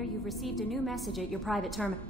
Commander, you've received a new message at your private terminal.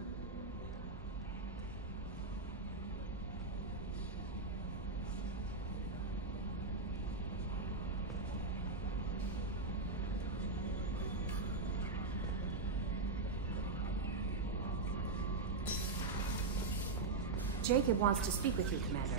Jacob wants to speak with you, Commander.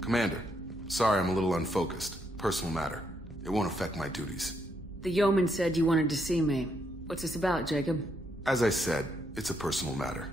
Commander, sorry I'm a little unfocused. Personal matter. It won't affect my duties. The yeoman said you wanted to see me. What's this about, Jacob? As I said, it's a personal matter.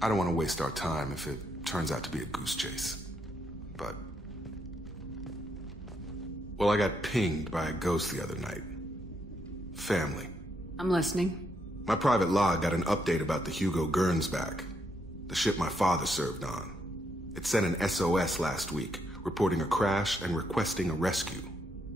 I don't want to waste our time if it turns out to be a goose chase. But... well, I got pinged by a ghost the other night. Family. I'm listening. My private log got an update about the Hugo Gernsback, the ship my father served on. It sent an SOS last week, reporting a crash and requesting a rescue.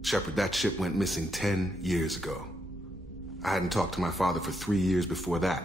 Shepard, that ship went missing 10 years ago. I hadn't talked to my father for 3 years before that.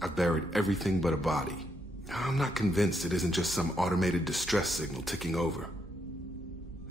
I've buried everything but a body. I'm not convinced it isn't just some automated distress signal ticking over.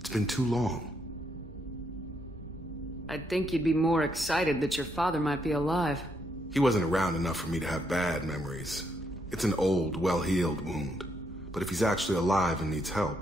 It's been too long. I'd think you'd be more excited that your father might be alive. He wasn't around enough for me to have bad memories. It's an old, well-healed wound. But if he's actually alive and needs help,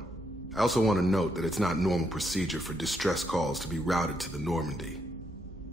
I also want to note that it's not normal procedure for distress calls to be routed to the Normandy.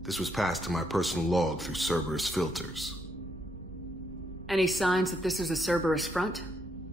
This was passed to my personal log through Cerberus filters. Any signs that this is a Cerberus front?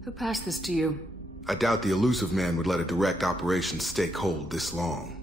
Who passed this to you? I doubt the elusive man would let a direct operation stake hold this long.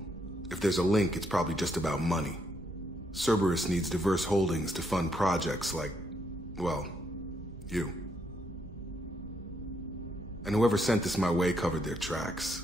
If there's a link, it's probably just about money. Cerberus needs diverse holdings to fund projects like, well, you. And whoever sent this my way covered their tracks.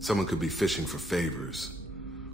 Someone could be fishing for favors,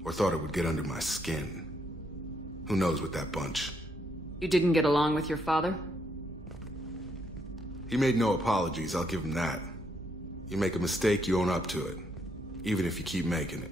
or thought it would get under my skin. Who knows with that bunch? You didn't get along with your father? He made no apologies, I'll give him that. You make a mistake, you own up to it, even if you keep making it.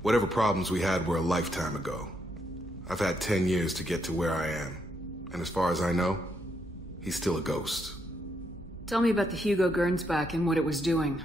Whatever problems we had were a lifetime ago. I've had 10 years to get to where I am, and as far as I know, he's still a ghost. Tell me about the Hugo Gernsback and what it was doing.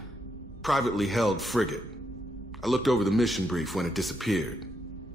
Privately held frigate. I looked over the mission brief when it disappeared.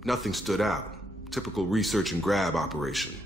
Nothing stood out. Typical research and grab operation.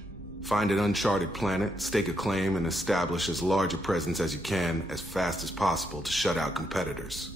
Find an uncharted planet, stake a claim, and establish as large a presence as you can as fast as possible to shut out competitors.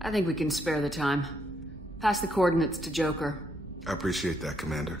I think we can spare the time. Pass the coordinates to Joker. I appreciate that, Commander.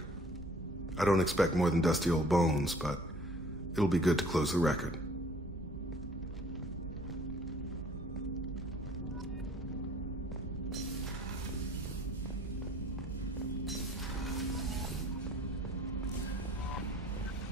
I don't expect more than dusty old bones, but it'll be good to close the record.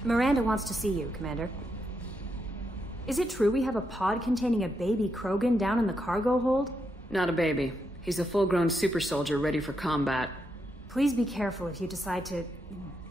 Miranda wants to see you, Commander. Is it true we have a pod containing a baby Krogan down in the cargo hold? Not a baby. He's a full-grown super soldier ready for combat. Please be careful if you decide to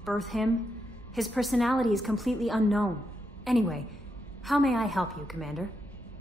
birth him. His personality is completely unknown. Anyway, how may I help you, Commander?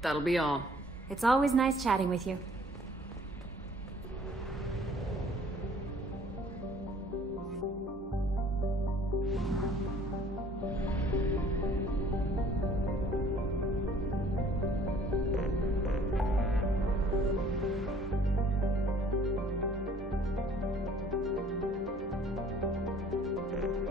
That'll be all. It's always nice chatting with you.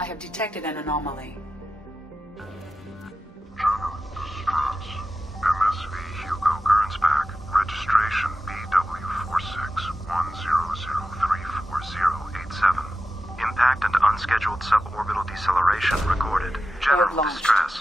I have detected an anomaly. Launch. distress.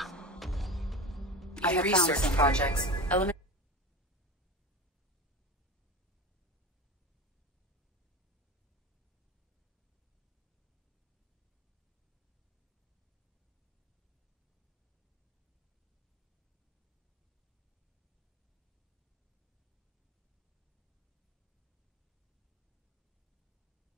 I have research projects. Element.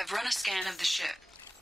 I've run a scan of the ship.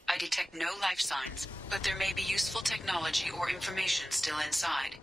I detect no life signs, but there may be useful technology or information still inside.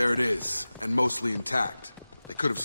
There it is, and mostly intact. They could have...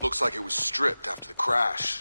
Looks like it's a crash.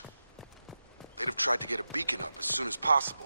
Get a beacon up as soon as possible.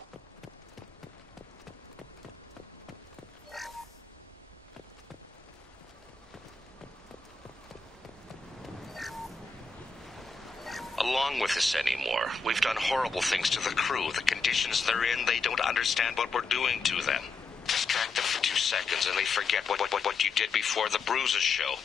Along with us anymore. We've done horrible things to the crew. The conditions they're in, they don't understand what we're doing to them. Distract them for 2 seconds and they forget what you did before the bruises show.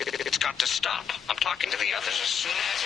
It's got to stop. I'm talking to the others as soon as...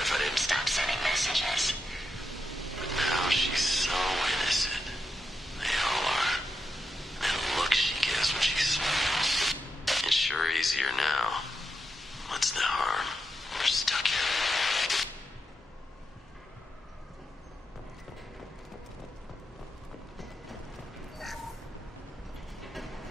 if I didn't stop sending messages. But now she's so innocent. They all are. And the look she gives when she smiles. It's sure easier now. What's the harm? We're stuck here.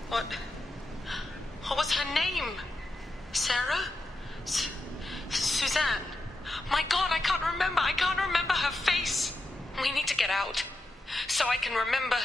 What was her name? Sarah? Suzanne? My God, I can't remember. I can't remember her face. We need to get out. So I can remember.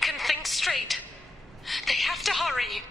Can think straight. They have to hurry.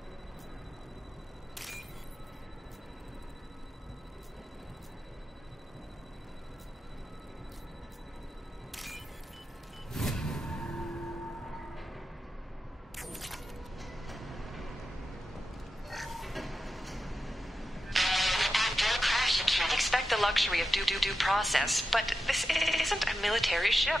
Luxury of due process, but this isn't a military ship.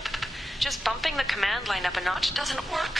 Just bumping the command line up a notch doesn't work.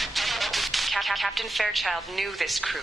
Captain Fairchild knew this crew.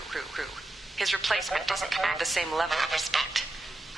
His replacement doesn't command the same level of respect.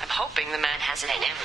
I'm hoping the man has it in him.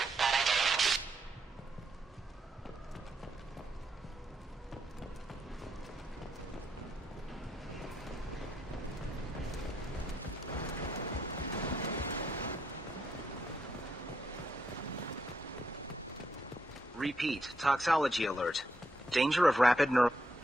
Repeat, toxology alert. Danger of rapid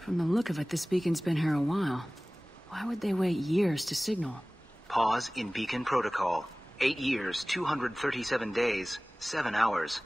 From the look of it, this beacon's been here a while. Why would they wait years to signal? Pause in beacon protocol. 8 years, 237 days, 7 hours.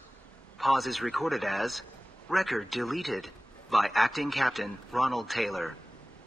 Pause is recorded as record deleted by Acting Captain Ronald Taylor.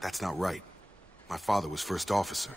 That's not right. My father was first officer.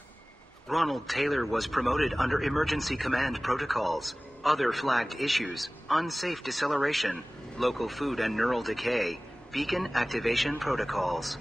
Ronald Taylor was promoted under emergency command protocols. Other flagged issues: unsafe deceleration, local food and neural decay, beacon activation protocols.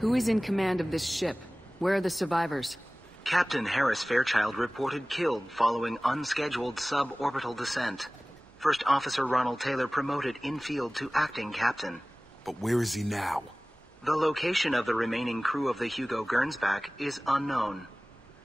Who is in command of this ship? Where are the survivors? Captain Harris Fairchild reported killed following unscheduled suborbital descent. First Officer Ronald Taylor promoted in-field to acting captain. But where is he now? The location of the remaining crew of the Hugo Gernsback is unknown.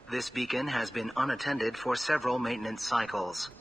This beacon has been unattended for several maintenance cycles.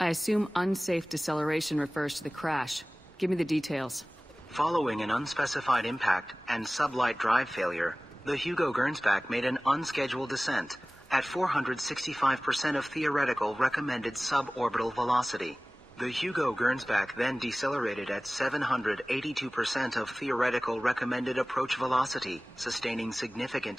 I assume unsafe deceleration refers to the crash. Give me the details. Following an unspecified impact and sublight drive failure, the Hugo Gernsback made an unscheduled descent at 465% of theoretical recommended suborbital velocity. The Hugo Gernsback then decelerated at 782% of theoretical recommended approach velocity, sustaining significant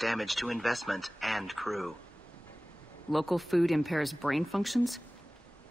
damage to investment and crew. Local food impairs brain functions?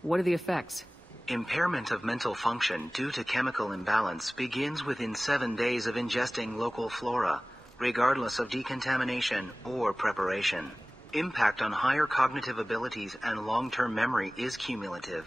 What are the effects? Impairment of mental function due to chemical imbalance begins within 7 days of ingesting local flora, regardless of decontamination or preparation. Impact on higher cognitive abilities and long-term memory is cumulative,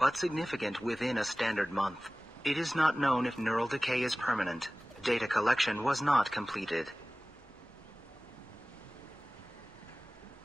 but significant within a standard month. It is not known if neural decay is permanent. Data collection was not completed.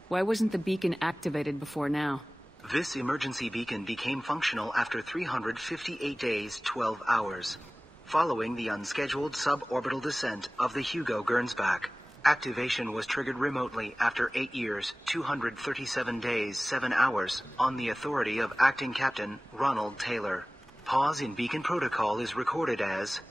Why wasn't the beacon activated before now? This emergency beacon became functional after 358 days, 12 hours, following the unscheduled suborbital descent of the Hugo Gernsback. Activation was triggered remotely after 8 years, 237 days, 7 hours, on the authority of Acting Captain Ronald Taylor. Pause in beacon protocol is recorded as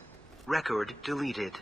record deleted.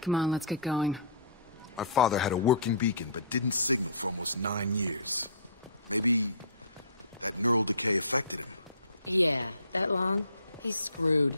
Come on, let's get going. My father had a working beacon, but didn't see it for almost 9 years. Really effective. Yeah, that long? He's screwed.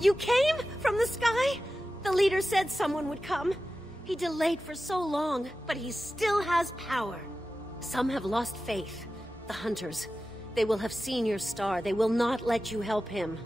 You came from the sky? The leader said someone would come. He delayed for so long, but he still has power. Some have lost faith. The hunters. They will have seen your star. They will not let you help him.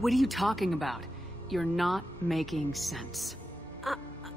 What are you talking about? You're not making sense.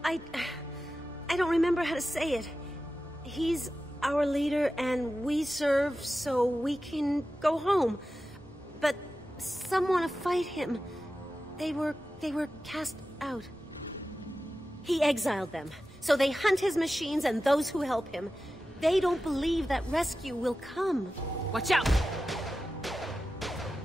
I don't remember how to say it. He's our leader and we serve so we can go home. But some want to fight him. They were cast out. He exiled them, so they hunt his machines and those who help him. They don't believe that rescue will come. Watch out!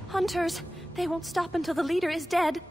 Hunters, they won't stop until the leader is dead.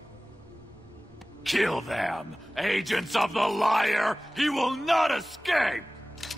Kill them! Agents of the liar! He will not escape!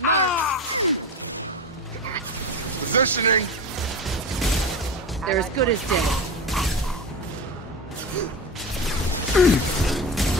Ah! Positioning! They're as good as dead.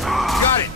Got it!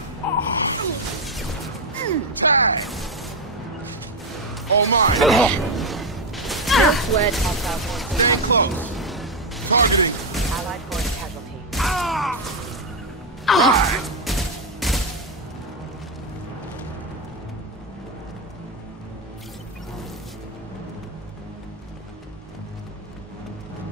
Tag! All mine! Sweat. Stand close. Targeting. Allied force casualty.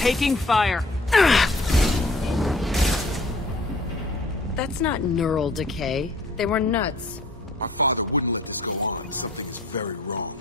Taking fire. That's not neural decay. They were nuts. My father wouldn't let this go on. Something is very wrong.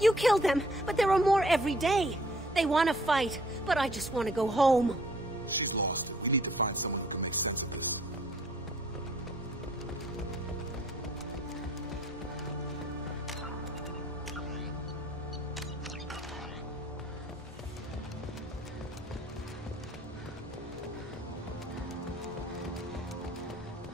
You killed them, but there are more every day. They want to fight, but I just want to go home. She's lost. We need to find someone who can make sense of this.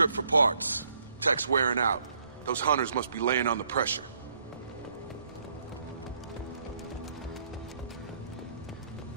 strip for parts. Tech's wearing out. Those hunters must be laying on the pressure.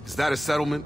Is that a settlement?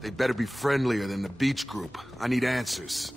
They better be friendlier than the beach group. I need answers.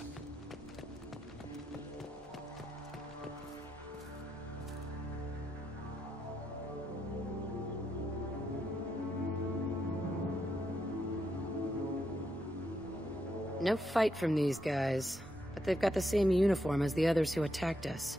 No fight from these guys, but they've got the same uniform as the others who attacked us.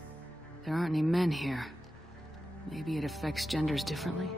There aren't any men here. Maybe it affects genders differently?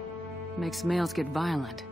Makes males get violent.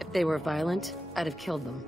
If they were violent, I'd have killed them.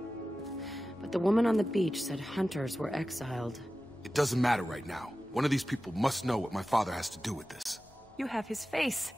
But the woman on the beach said hunters were exiled. It doesn't matter right now. One of these people must know what my father has to do with this. You have his face.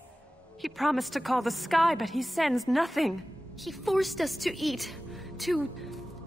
He promised to call the sky, but he sends nothing. He forced us to eat, to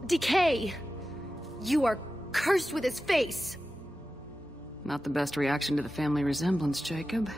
decay. You are cursed with his face. Not the best reaction to the family resemblance, Jacob.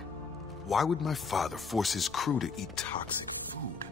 Why would my father force his crew to eat toxic food?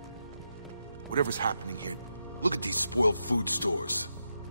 Whatever's happening here, look at these world food stores.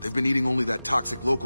They've been eating only that toxic food.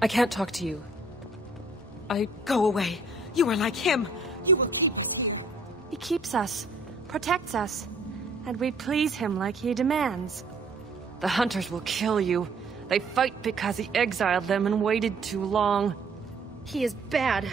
I can't talk to you. Go away. You are like him. You will keep us. He keeps us, protects us, and we please him like he demands. The hunters will kill you. They fight because he exiled them and waited too long. He is bad.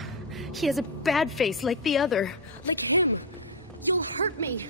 He has a bad face like the other. Like, you'll hurt me.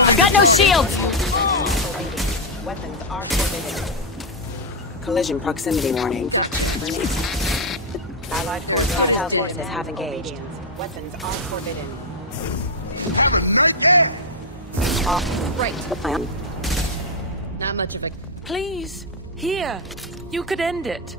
I've got no shields! Weapons are forbidden. Collision proximity warning. Allied forces have engaged. Weapons are forbidden. Right. Not much of a... Please, here. You could end it.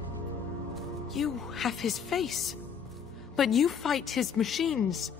You have his face. But you fight his machines.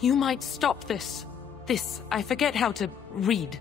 You might stop this. This, I forget how to read.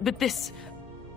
But this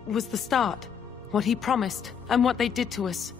was the start. What he promised, and what they did to us.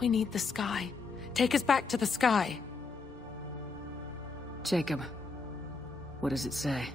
We need the sky. Take us back to the sky. Jacob, what does it say?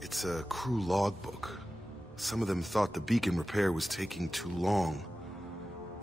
It's a crew logbook. Some of them thought the beacon repair was taking too long.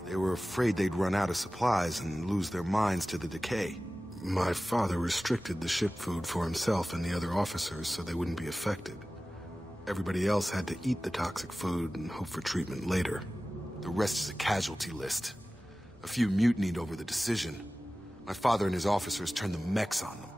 They were afraid they'd run out of supplies and lose their minds to the decay. My father restricted the ship food for himself and the other officers so they wouldn't be affected. Everybody else had to eat the toxic food and hope for treatment later. The rest is a casualty list. A few mutinied over the decision. My father and his officers turned the mechs on them.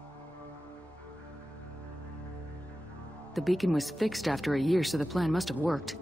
The beacon was fixed after a year, so the plan must have worked.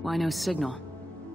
Why no signal?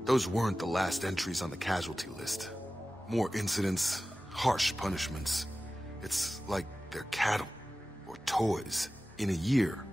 Those weren't the last entries on the casualty list. More incidents, harsh punishments. It's like they're cattle, or toys. In a year,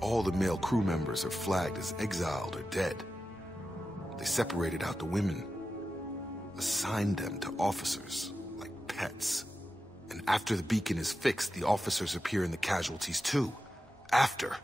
all the male crew members are flagged as exiled or dead. They separated out the women, assigned them to officers, like pets. And after the beacon is fixed, the officers appear in the casualties too. After.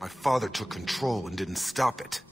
My father took control and didn't stop it.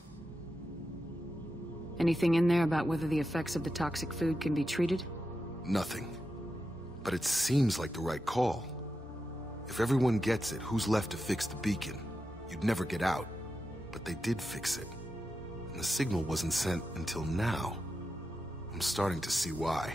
Anything in there about whether the effects of the toxic food can be treated? Nothing. But it seems like the right call. If everyone gets it, who's left to fix the beacon? You'd never get out. But they did fix it. And the signal wasn't sent until now. I'm starting to see why.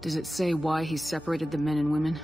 Does it say why he separated the men and women?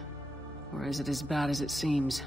Or is it as bad as it seems?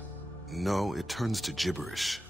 No, it turns to gibberish.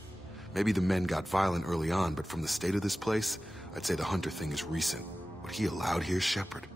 Maybe the men got violent early on, but from the state of this place, I'd say the Hunter thing is recent. What he allowed here, Shepard,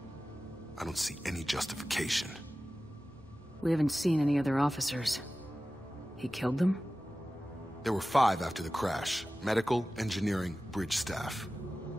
I don't see any justification. We haven't seen any other officers. He killed them? There were 5 after the crash. Medical, engineering, bridge staff.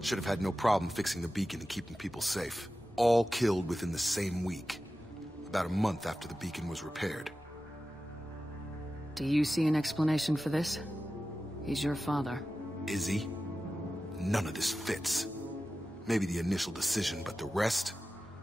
Should have had no problem fixing the beacon and keeping people safe. All killed within the same week. About a month after the beacon was repaired. Do you see an explanation for this? He's your father. Is he? None of this fits. Maybe the initial decision, but the rest?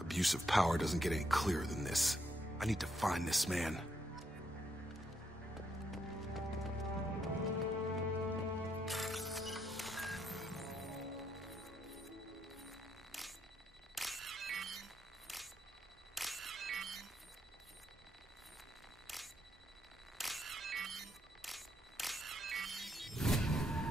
Abuse of power doesn't get any clearer than this. I need to find this man.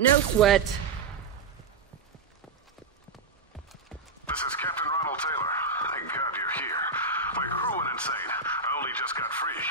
No sweat. This is Captain Ronald Taylor. Thank God you're here. My crew went insane. I only just got free.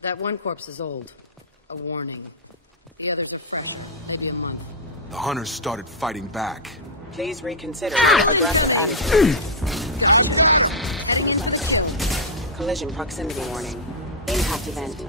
That one corpse is old. A warning. The others are fresh. Maybe a month. The hunters started fighting back. Please reconsider your aggressive attitude. Collision proximity warning. Impact event.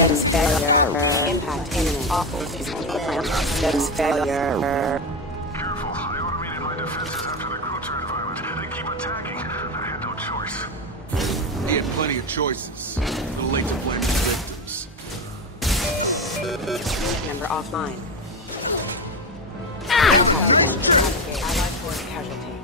Status failure. Impact imminent. Status failure. Careful. I automated my defenses after the crew turned violent. They keep attacking. I had no choice. He had plenty of choices. Too late to blame his victims. Member offline. Impact event. Allied force casualty.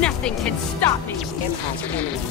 Nothing can stop me! Impact imminent.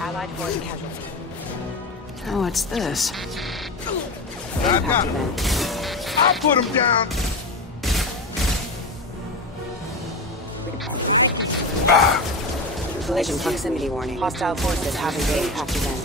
Allied force casualty. Oh, what's this? I got him. I'll put him down. Collision proximity warning. Hostile forces having the impact event.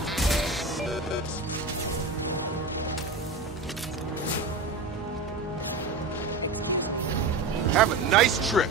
Have a nice trip.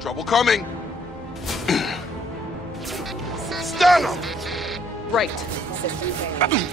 Trouble coming. Stun him! Right. System failure.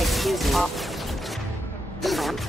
Excuse me. Clamp.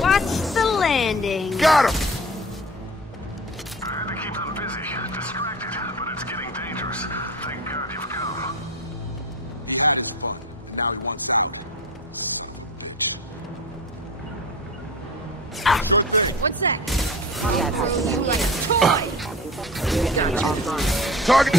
Watch the landing. Got him! I had to keep them busy, distracted, but it's getting dangerous. Thank God you've come. Now he wants to. What's that? Target!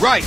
Right!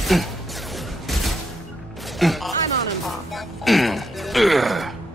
I'm on him.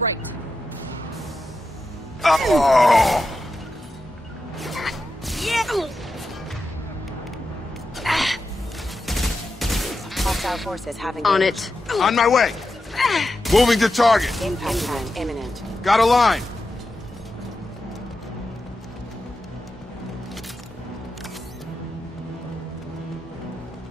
Right. Oh! Yeah. Hostile forces having On it. On my way! Moving to target! Impact event imminent. Got a line!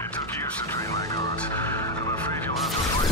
It took years to train my guards. I'm afraid you'll have to fight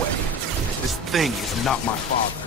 Away. This thing is not my father.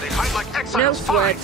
They hide like No exiles. sweat.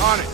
On it.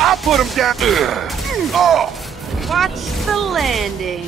I'll put him down. Oh! Watch the landing.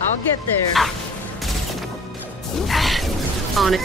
I'll get there. On it.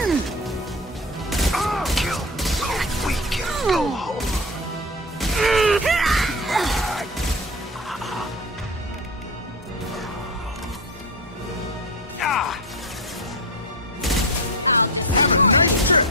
Kill so we can go home. Have a nice trip.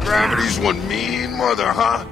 Gravity's one mean mother, huh?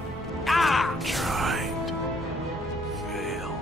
Tried. Fail.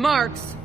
Marks!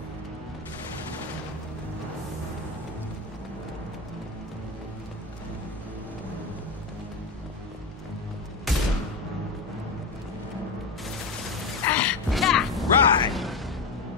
Right!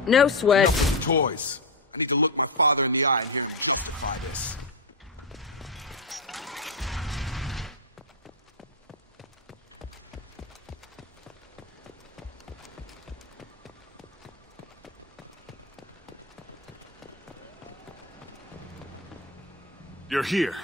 No sweat. No toys. I need to look my father in the eye and hear him justify this. You're here.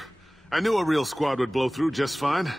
I knew a real squad would blow through just fine.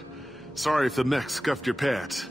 Sorry if the mech scuffed your pads.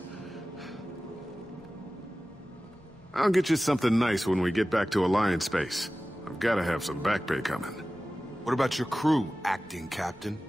I'll get you something nice when we get back to Alliance space. I've gotta have some back pay coming. What about your crew, acting captain?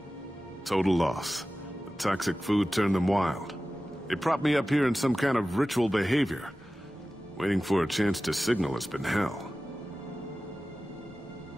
Total loss. The toxic food turned them wild. They propped me up here in some kind of ritual behavior. Waiting for a chance to signal has been hell.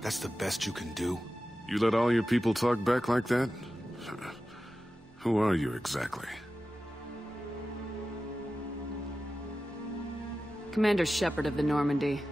That's the best you can do? You let all your people talk back like that? Who are you exactly? Commander Shepard of the Normandy.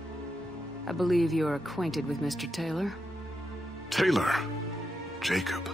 I believe you're acquainted with Mr. Taylor. Taylor? Jacob?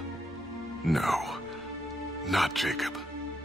No. Not Jacob.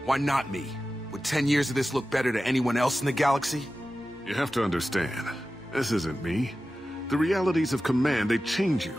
Why not me? Would 10 years of this look better to anyone else in the galaxy? You have to understand, this isn't me. The realities of command, they change you.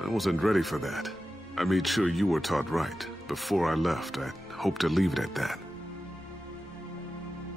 I wasn't ready for that. I made sure you were taught right. Before I left, I hoped to leave it at that.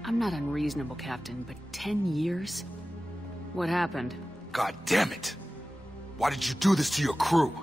I'm not unreasonable, Captain, but 10 years? What happened? God damn it! Why did you do this to your crew?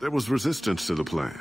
There was resistance to the plan.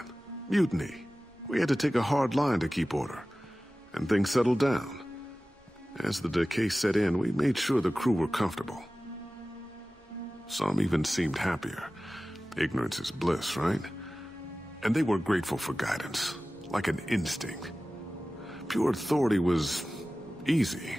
Mutiny. We had to take a hard line to keep order. And things settled down. As the decay set in, we made sure the crew were comfortable. Some even seemed happier. Ignorance is bliss, right? And they were grateful for guidance, like an instinct. Pure authority was easy,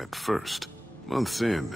at first. Months in,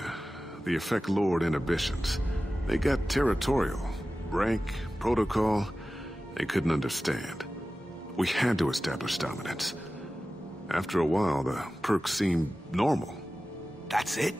the effect lowered inhibitions. They got territorial. Rank, protocol, they couldn't understand. We had to establish dominance. After a while, the perks seemed normal. That's it?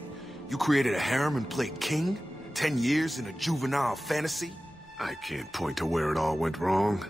You created a harem and played king? 10 years in a juvenile fantasy? I can't point to where it all went wrong.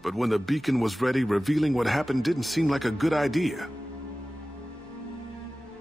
But when the beacon was ready, revealing what happened didn't seem like a good idea.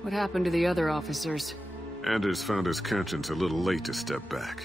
What happened to the other officers? Anders found his conscience a little late to step back.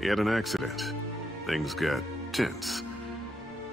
He had an accident. Things got tense.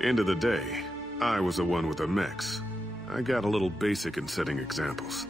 End of the day, I was the one with the mechs. I got a little basic in setting examples.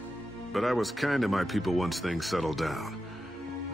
But I was kind to my people once things settled down.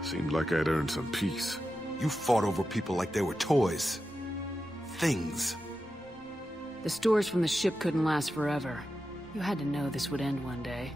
Seemed like I'd earned some peace. You fought over people like they were toys. Things. The stores from the ship couldn't last forever. You had to know this would end one day.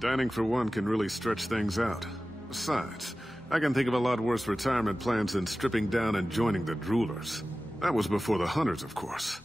Dining for one can really stretch things out. Besides, I can think of a lot worse retirement plans than stripping down and joining the droolers. That was before the hunters, of course.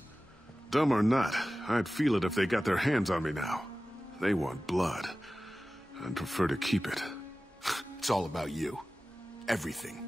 Dumb or not, I'd feel it if they got their hands on me now. They want blood. I'd prefer to keep it. It's all about you. Everything.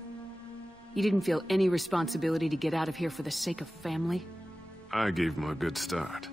You didn't feel any responsibility to get out of here for the sake of family? I gave him a good start.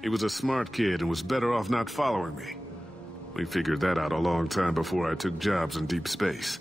He was a smart kid and was better off not following me. We figured that out a long time before I took jobs in deep space.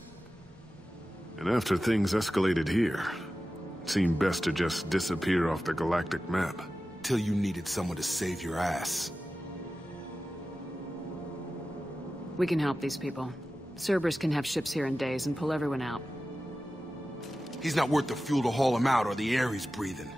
And after things escalated here, it seemed best to just disappear off the galactic map. Till you needed someone to save your ass. We can help these people. Cerberus can have ships here in days and pull everyone out. He's not worth the fuel to haul him out or the air he's breathing.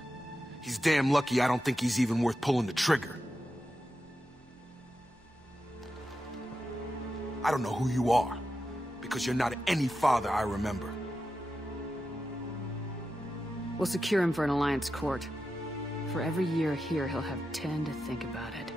He's damn lucky I don't think he's even worth pulling the trigger. I don't know who you are, because you're not any father I remember. We'll secure him for an Alliance court. For every year here, he'll have 10 to think about it.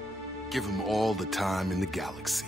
Give him all the time in the galaxy.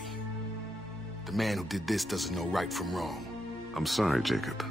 The man who did this doesn't know right from wrong. I'm sorry, Jacob.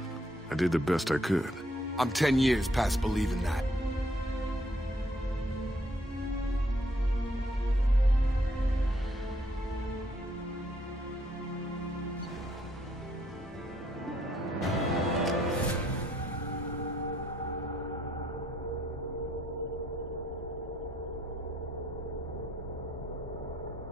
I did the best I could. I'm 10 years past believing that.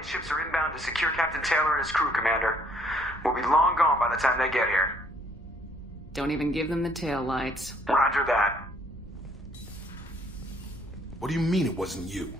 Alliance ships are inbound to secure Captain Taylor and his crew, Commander. We'll be long gone by the time they get here. Don't even give them the tail lights. Roger that. What do you mean it wasn't you?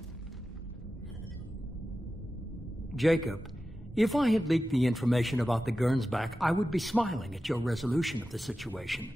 Jacob, if I had leaked the information about the Gernsback, I would be smiling at your resolution of the situation.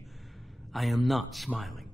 I am not smiling.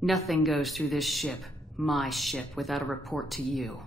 Nothing goes through this ship, my ship, without a report to you.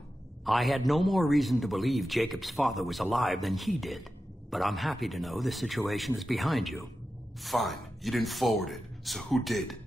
I had no more reason to believe Jacob's father was alive than he did. But I'm happy to know the situation is behind you. Fine. You didn't forward it. So who did?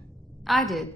I did.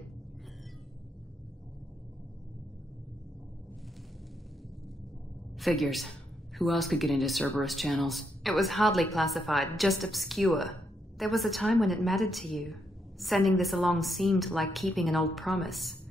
Figures. Who else could get into Cerberus channels? It was hardly classified, just obscure. There was a time when it mattered to you. Sending this along seemed like keeping an old promise.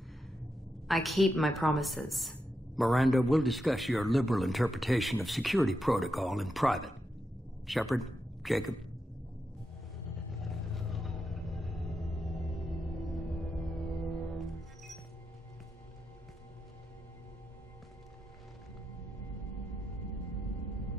I keep my promises. Miranda, we'll discuss your liberal interpretation of security protocol in private. Shepard, Jacob.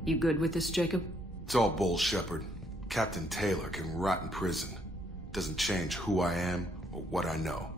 You good with this, Jacob? It's all bull, Shepard. Captain Taylor can rot in prison. Doesn't change who I am or what I know.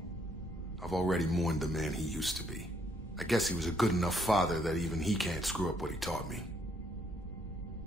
I've already mourned the man he used to be. I guess he was a good enough father that even he can't screw up what he taught me.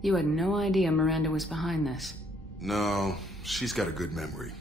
You had no idea Miranda was behind this. No, she's got a good memory.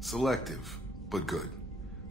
Selective, but good.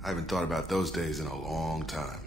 I haven't thought about those days in a long time.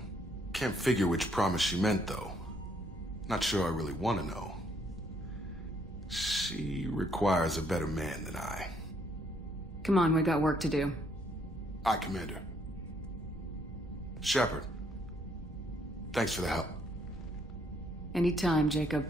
Can't figure which promise she meant, though. Not sure I really want to know. She requires a better man than I. Come on, we got work to do. Aye, Commander. Shepard. Thanks for the help. Anytime, Jacob.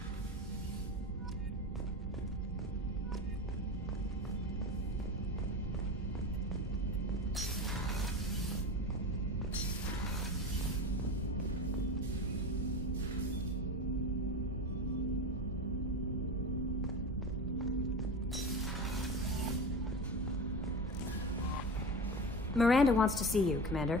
Miranda wants to see you, Commander.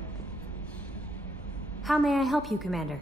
How may I help you, Commander?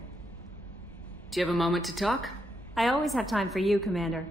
Do you have a moment to talk? I always have time for you, Commander.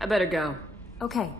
I better go. Okay.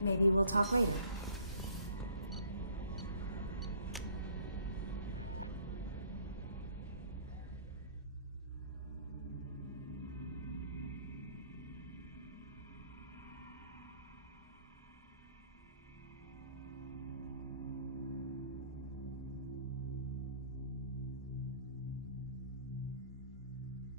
Maybe we'll talk later.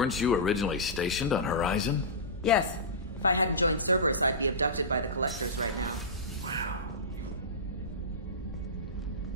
Weren't you originally stationed on Horizon? Yes. If I hadn't joined Cerberus, I'd be abducted by the Collectors right now. Wow.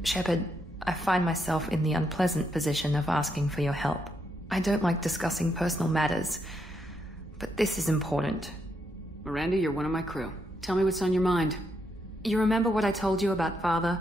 Shepard, I find myself in the unpleasant position of asking for your help. I don't like discussing personal matters, but this is important. Miranda, you're one of my crew. Tell me what's on your mind. You remember what I told you about Father?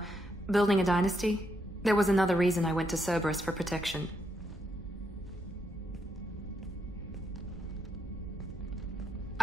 Building a dynasty? There was another reason I went to Cerberus for protection.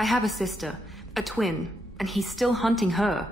I have a sister, a twin, and he's still hunting her.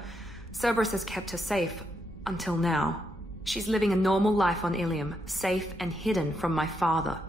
Cerberus has kept her safe, until now. She's living a normal life on Ilium, safe and hidden from my father.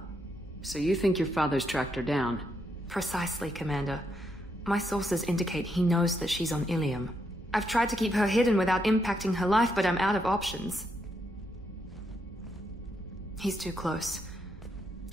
So you think your father's tracked her down? Precisely, Commander. My sources indicate he knows that she's on Ilium. I've tried to keep her hidden without impacting her life, but I'm out of options. He's too close.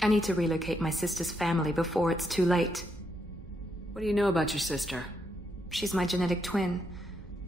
I need to relocate my sister's family before it's too late. What do you know about your sister? She's my genetic twin.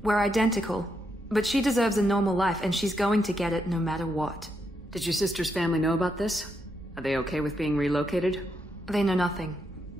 We're identical, but she deserves a normal life, and she's going to get it no matter what. Did your sister's family know about this? Are they okay with being relocated? They know nothing.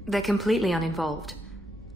They're completely uninvolved.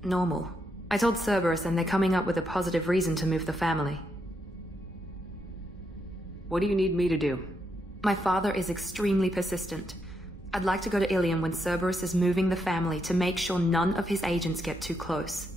Normal. I told Cerberus, and they're coming up with a positive reason to move the family. What do you need me to do? My father is extremely persistent. I'd like to go to Ilium when Cerberus is moving the family to make sure none of his agents get too close.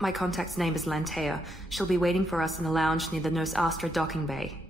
My contact's name is Lantea. She'll be waiting for us in the lounge near the Nos Astra docking bay.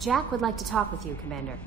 Jack would like to talk with you, Commander.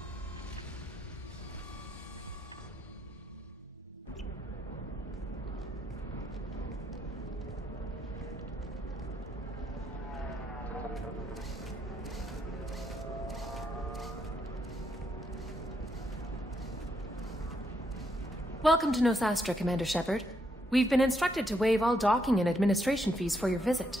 Welcome to Nosastra, Commander Shepard. We've been instructed to waive all docking and administration fees for your visit.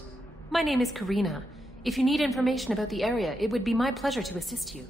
My name is Karina. If you need information about the area, it would be my pleasure to assist you.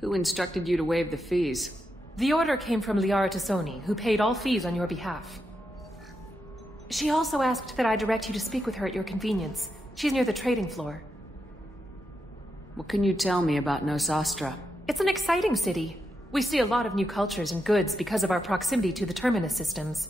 Who instructed you to waive the fees? The order came from Liara Tassoni, who paid all fees on your behalf. She also asked that I direct you to speak with her at your convenience. She's near the trading floor. What can you tell me about Nosastra? It's an exciting city. We see a lot of new cultures and goods because of our proximity to the Terminus systems.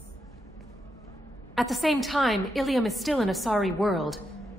At the same time, Ilium is still an Asari world.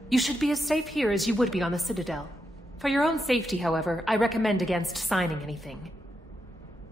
You should be as safe here as you would be on the Citadel. For your own safety, however, I recommend against signing anything.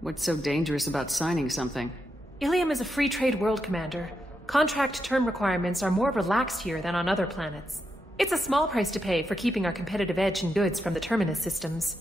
What's so dangerous about signing something? Ilium is a free trade world, Commander. Contract term requirements are more relaxed here than on other planets. It's a small price to pay for keeping our competitive edge in goods from the Terminus systems.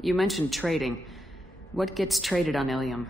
You mentioned trading. What gets traded on Ilium?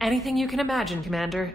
Anything you can imagine, Commander.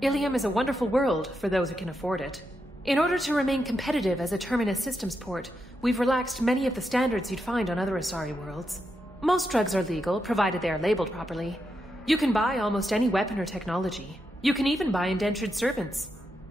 Ilium is a wonderful world for those who can afford it. In order to remain competitive as a Terminus systems port, we've relaxed many of the standards you'd find on other Asari worlds. Most drugs are legal, provided they are labeled properly. You can buy almost any weapon or technology. You can even buy indentured servants.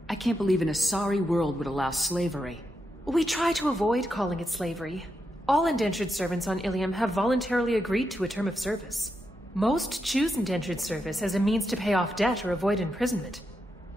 I can't believe an Asari world would allow slavery. We try to avoid calling it slavery. All indentured servants on Ilium have voluntarily agreed to a term of service. Most choose indentured service as a means to pay off debt or avoid imprisonment.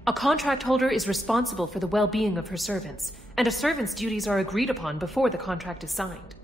A contract holder is responsible for the well-being of her servants, and a servant's duties are agreed upon before the contract is signed.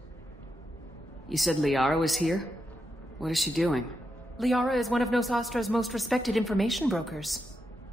You said Liara was here? What is she doing? Liara is one of Nosastra's most respected information brokers.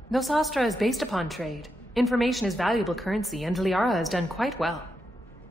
Nosastra is based upon trade. Information is valuable currency, and Liara has done quite well.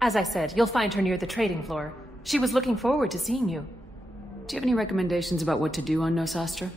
As I said, you'll find her near the trading floor. She was looking forward to seeing you. Do you have any recommendations about what to do on Nosastra?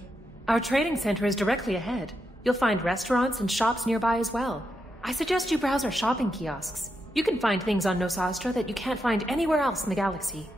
Our trading center is directly ahead. You'll find restaurants and shops nearby as well. I suggest you browse our shopping kiosks. You can find things on Nosastra that you can't find anywhere else in the galaxy.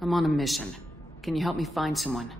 I'm on a mission. Can you help me find someone?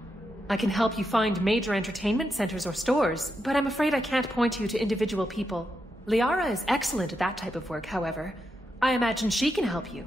I can help you find major entertainment centers or stores, but I'm afraid I can't point you to individual people. Liara is excellent at that type of work, however. I imagine she can help you.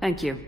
Thank you.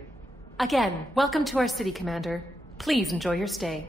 Again, welcome to our city, Commander. Please enjoy your stay.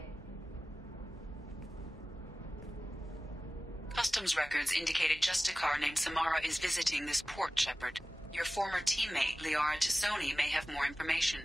Customs records indicated just a car named Samara is visiting this port, Shepard. Your former teammate, Liara Tassoni, may have more information.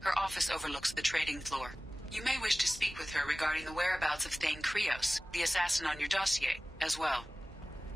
Her office overlooks the trading floor. You may wish to speak with her regarding the whereabouts of Thane Krios, the assassin on your dossier, as well.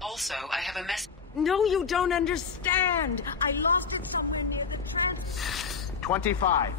Also, I have a message. No, you don't understand. I lost it somewhere near the trans... 25.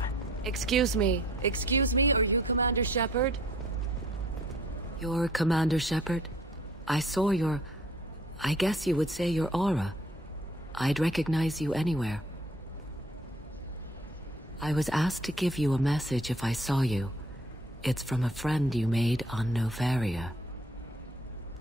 Excuse me. Excuse me, are you Commander Shepard? You're Commander Shepard? I saw your... I guess you would say your aura. I'd recognize you anywhere. I was asked to give you a message if I saw you. It's from a friend you made on Novaria.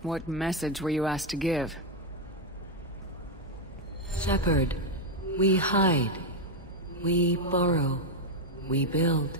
What message were you asked to give? Shepard, we hide. We burrow. We build.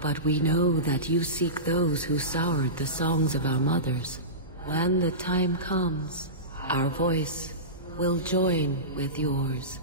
But we know that you seek those who soured the songs of our mothers. When the time comes, our voice will join with yours,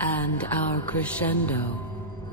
and our crescendo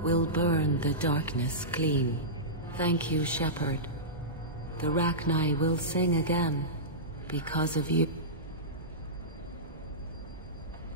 will burn the darkness clean. Thank you, Shepard. The Rachni will sing again, because of you.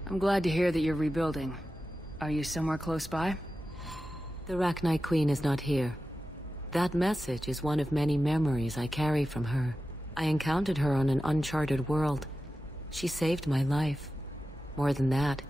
I'm glad to hear that you're rebuilding. Are you somewhere close by? The Rachni Queen is not here. That message is one of many memories I carry from her. I encountered her on an uncharted world. She saved my life. More than that,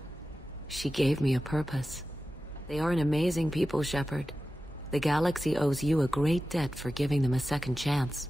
she gave me a purpose. They are an amazing people, Shepard. The galaxy owes you a great debt for giving them a second chance.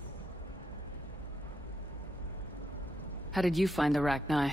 How did you find the Rachni?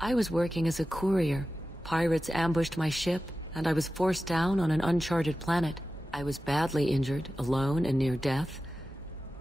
I was working as a courier. Pirates ambushed my ship, and I was forced down on an uncharted planet. I was badly injured, alone and near death.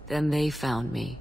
Then they found me.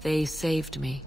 They saved me.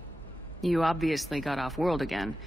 You obviously got off-world again.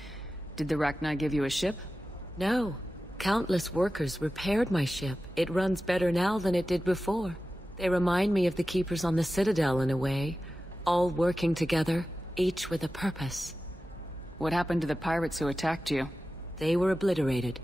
Did the Rachni give you a ship? No. Countless workers repaired my ship. It runs better now than it did before. They remind me of the Keepers on the Citadel in a way. All working together, each with a purpose. What happened to the pirates who attacked you? They were obliterated,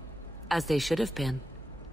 as they should have been.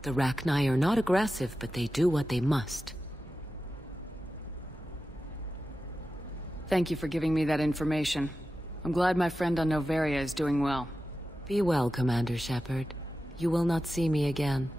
The Rachni are not aggressive, but they do what they must. Thank you for giving me that information. I'm glad my friend on Novaria is doing well. Be well, Commander Shepard. You will not see me again.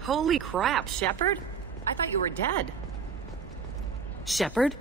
Holy crap, Shepard? I thought you were dead. Shepard?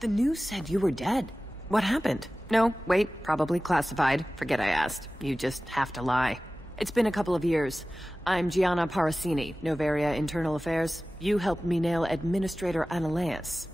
The news said you were dead. What happened? No, wait, probably classified. Forget I asked. You just have to lie. It's been a couple of years. I'm Gianna Parasini, Novaria Internal Affairs. You helped me nail Administrator Analeas.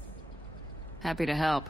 Happy to help.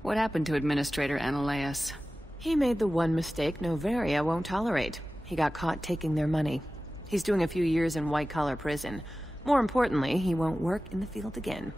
What happened to Administrator Analeas? He made the one mistake Novaria won't tolerate. He got caught taking their money. He's doing a few years in white-collar prison. More importantly, he won't work in the field again.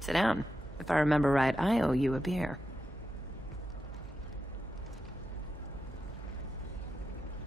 Sit down. If I remember right, I owe you a beer.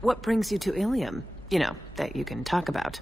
What brings you to Ilium? You know, that you can talk about.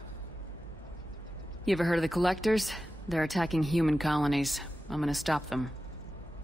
You ever heard of the Collectors? They're attacking human colonies. I'm gonna stop them.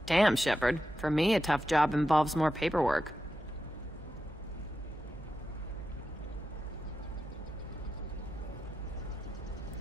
Damn, Shepard. For me, a tough job involves more paperwork.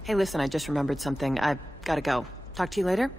Hey, listen, I just remembered something. I've gotta go. Talk to you later?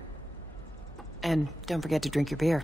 And don't forget to drink your beer.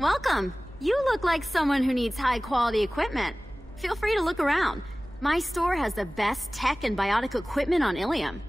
Welcome. You look like someone who needs high-quality equipment. Feel free to look around. My store has the best tech and biotic equipment on Ilium.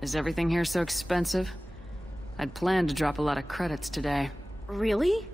Is everything here so expensive? I'd planned to drop a lot of credits today. Really?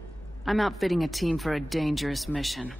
I'm outfitting a team for a dangerous mission.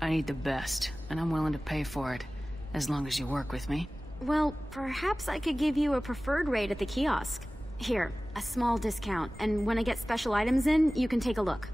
I need the best, and I'm willing to pay for it, as long as you work with me. Well, perhaps I could give you a preferred rate at the kiosk. Here, a small discount, and when I get special items in, you can take a look.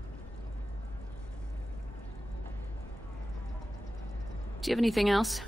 Do you have anything else?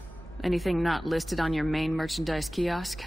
Anything not listed on your main merchandise kiosk?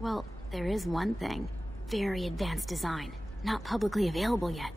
Well, there is one thing. Very advanced design. Not publicly available yet.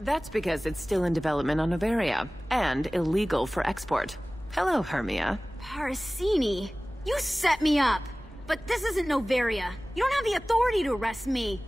That's because it's still in development on Novaria, and illegal for export. Hello, Hermia. Parasini, you set me up! But this isn't Novaria. You don't have the authority to arrest me.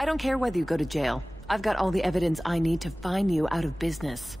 I don't care whether you go to jail. I've got all the evidence I need to find you out of business.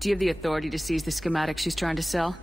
Do you have the authority to seize the schematic she's trying to sell?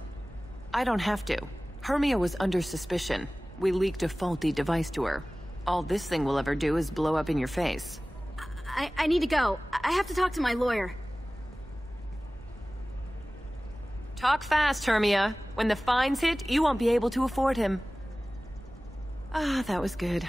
I don't have to. Hermia was under suspicion. We leaked a faulty device to her. All this thing will ever do is blow up in your face. I need to go. I have to talk to my lawyer. Talk fast, Hermia. When the fines hit, you won't be able to afford him. Ah, that was good.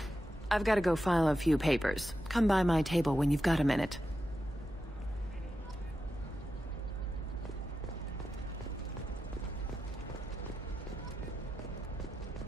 I've got to go file a few papers. Come by my table when you've got a minute.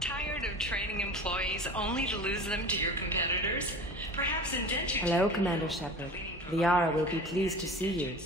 Tired of training employees only to lose them to your competitors? Perhaps Indentutech... Hello, Commander Shepard. Liara will be pleased to see you.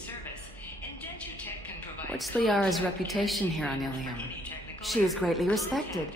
What's Liara's reputation here on Ilium? She is greatly respected.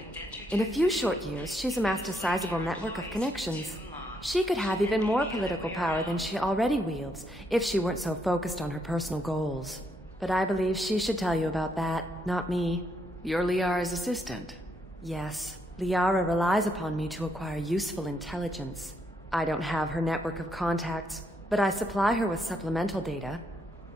In a few short years, she's amassed a sizable network of connections. She could have even more political power than she already wields, if she weren't so focused on her personal goals. But I believe she should tell you about that, not me. You're Liara's assistant? Yes. Liara relies upon me to acquire useful intelligence. I don't have her network of contacts, but I supply her with supplemental data.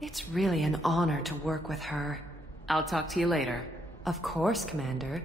It's really an honor to work with her. I'll talk to you later. Of course, Commander.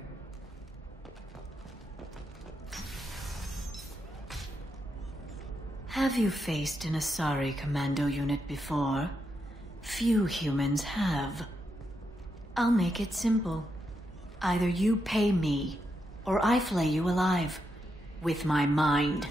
Have you faced an Asari commando unit before? Few humans have. I'll make it simple. Either you pay me, or I flay you alive. With my mind.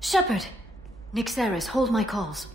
Shepard! Nixeris, hold my calls.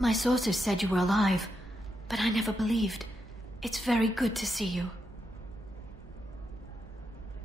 My sources said you were alive, but I never believed. It's very good to see you.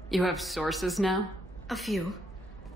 You have sources now? A few.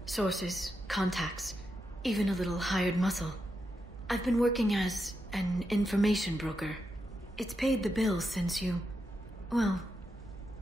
Sources, contacts, even a little hired muscle. I've been working as an information broker. It's paid the bills since you... well,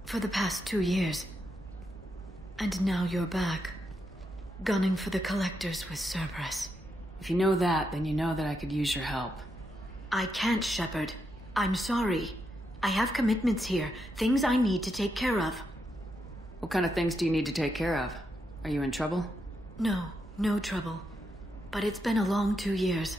for the past 2 years. And now you're back, gunning for the Collectors with Cerberus. If you know that, then you know that I could use your help. I can't, Shepard. I'm sorry. I have commitments here, things I need to take care of. What kind of things do you need to take care of? Are you in trouble? No, no trouble. But it's been a long 2 years.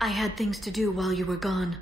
I had things to do while you were gone.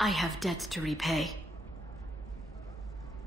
I have debts to repay.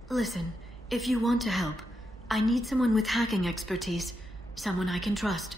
Listen, if you want to help, I need someone with hacking expertise, someone I can trust.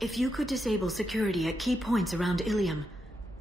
If you could disable security at key points around Ilium,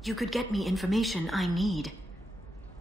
you could get me information I need.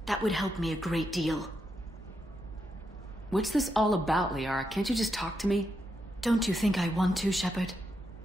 That would help me a great deal. What's this all about, Liara? Can't you just talk to me? Don't you think I want to, Shepard?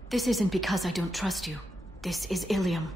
This isn't because I don't trust you. This is Ilium.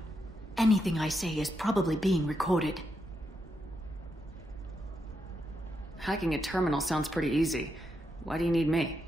Anything I say is probably being recorded. Hacking a terminal sounds pretty easy. Why do you need me?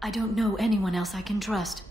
I don't know anyone else I can trust.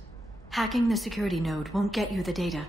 Hacking the security node won't get you the data.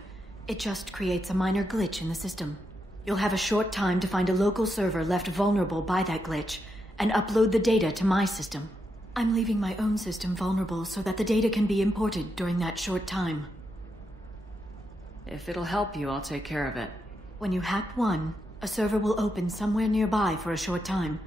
It just creates a minor glitch in the system. You'll have a short time to find a local server left vulnerable by that glitch, and upload the data to my system. I'm leaving my own system vulnerable so that the data can be imported during that short time. If it'll help you, I'll take care of it. When you hack one, a server will open somewhere nearby for a short time.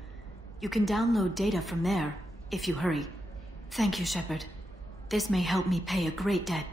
You can download data from there, if you hurry. Thank you, Shepard. This may help me pay a great debt.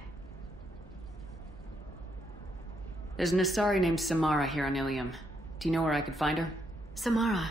There's an Asari named Samara here on Ilium. Do you know where I could find her? Samara?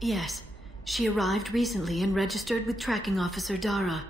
Yes. She arrived recently and registered with Tracking Officer Dara.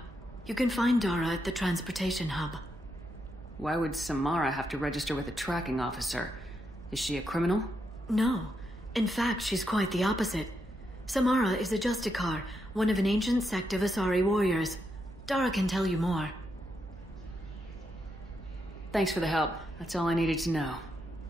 You can find Dara at the transportation hub. Why would Samara have to register with a tracking officer? Is she a criminal? No. In fact, she's quite the opposite. Samara is a Justicar, one of an ancient sect of Asari warriors. Dara can tell you more. Thanks for the help. That's all I needed to know.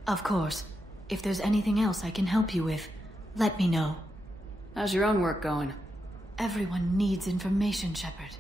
Of course. If there's anything else I can help you with, let me know. How's your own work going? Everyone needs information, Shepard.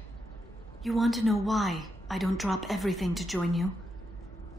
You want to know why I don't drop everything to join you?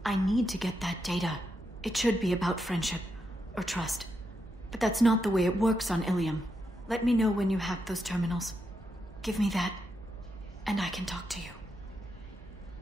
I need to get that data. It should be about friendship, or trust. But that's not the way it works on Ilium. Let me know when you hack those terminals. Give me that, and I can talk to you.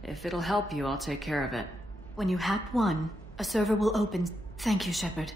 If it'll help you, I'll take care of it. When you hack one, a server will open. Thank you, Shepard.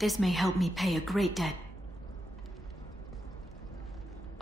This may help me pay a great debt.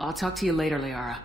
I'll talk to you later, Liara.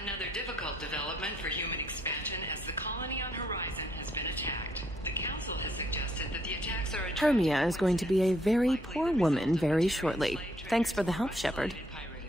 Another difficult development for human expansion as the colony on Horizon has been attacked. The Council has suggested that the attacks are... Hermia is going to be a very poor woman very shortly. Thanks for the help, Shepard.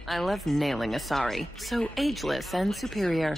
I love nailing Asari. So ageless and superior.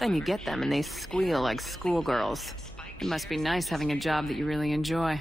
Then you get them and they squeal like schoolgirls. It must be nice having a job that you really enjoy.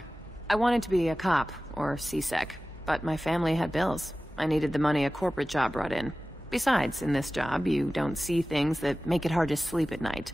I wanted to be a cop, or CSEC, but my family had bills. I needed the money a corporate job brought in. Besides, in this job, you don't see things that make it hard to sleep at night.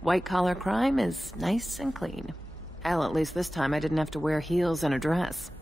White-collar crime is nice and clean. Hell, at least this time I didn't have to wear heels and a dress.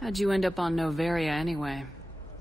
How'd you end up on Novaria anyway?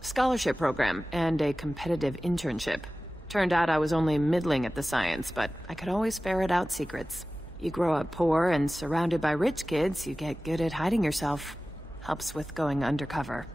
Scholarship program and a competitive internship. Turned out I was only middling at the science, but I could always ferret out secrets. You grow up poor and surrounded by rich kids, you get good at hiding yourself. Helps with going undercover.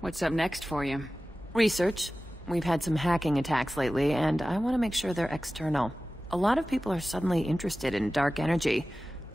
What's up next for you? Research. We've had some hacking attacks lately, and I want to make sure they're external. A lot of people are suddenly interested in dark energy.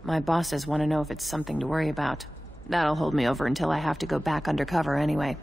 My bosses want to know if it's something to worry about. That'll hold me over until I have to go back undercover anyway.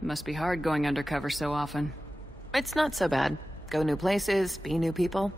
Must be hard going undercover so often. It's not so bad. Go new places, be new people.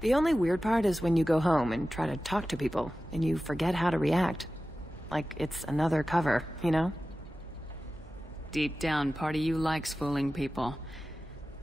The only weird part is when you go home and try to talk to people, and you forget how to react. Like it's another cover, you know? Deep down, part of you likes fooling people.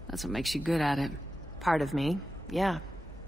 That's what makes you good at it. Part of me, yeah.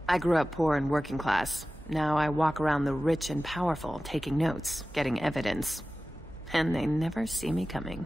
I grew up poor and working class. Now I walk around the rich and powerful, taking notes, getting evidence. And they never see me coming.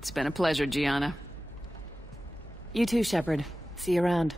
It's been a pleasure, Gianna. You too, Shepard. See you around.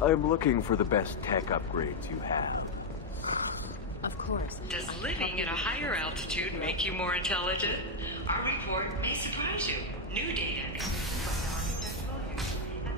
I'm looking for the best tech upgrades you have. Of course. Does living at a higher altitude make you more intelligent? Our report may surprise you. New data has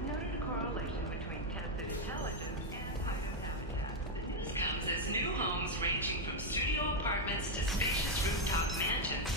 noted a correlation between tested intelligence and higher habitat. The news comes as new homes ranging from studio apartments to spacious rooftop mansions.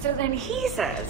So then he says,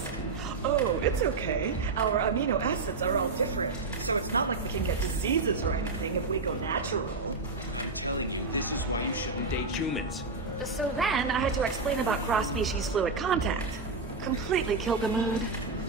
oh, it's okay. Our amino acids are all different, so it's not like we can get diseases or anything if we go natural. I'm telling you, this is why you shouldn't date humans. So then I had to explain about cross-species fluid contact. Completely killed the mood.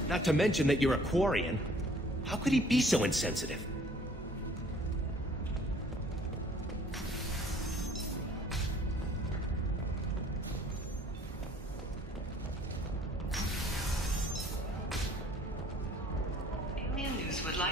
Not to mention that you're a Quarian. How could he be so insensitive?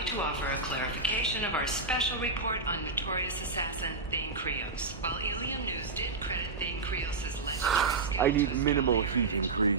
To offer a clarification of our special report on notorious assassin Thane Krios. While Ilium News did credit Thane Krios' legend, I need minimal heat increase.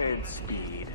And speed.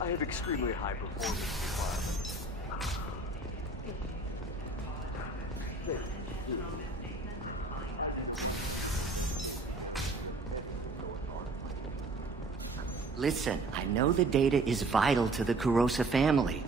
I have extremely high performance requirements. Listen, I know the data is vital to the Kurosa family.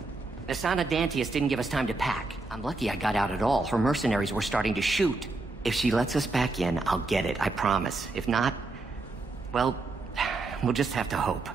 Asana Dantius didn't give us time to pack. I'm lucky I got out at all. Her mercenaries were starting to shoot. If she lets us back in, I'll get it, I promise. If not, well, we'll just have to hope.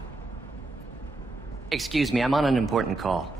Excuse me, I'm on an important call.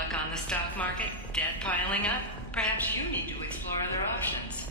luck on the stock market? Debt piling up? Perhaps you need to explore other options.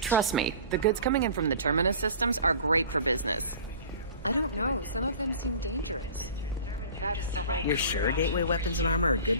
Trust me, the goods coming in from the Terminus systems are great for business. You're sure gateway weapons and armor are good?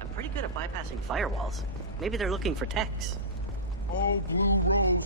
I'm pretty good at bypassing firewalls. Maybe they're looking for techs.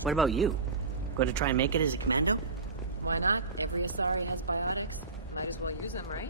What about you? Going to try and make it as a commando? Why not? Every Asari has biotics. Might as well use them, right?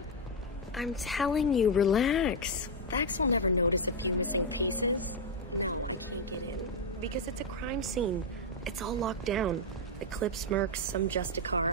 I'm telling you, relax. Vax will never notice if you missing pieces. Can't get in because it's a crime scene. It's all locked down. Eclipse mercs, some Justicar.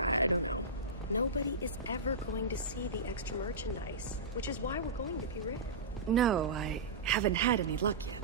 Nobody is ever going to see the extra merchandise, which is why we're going to be rare. No, I haven't had any luck yet.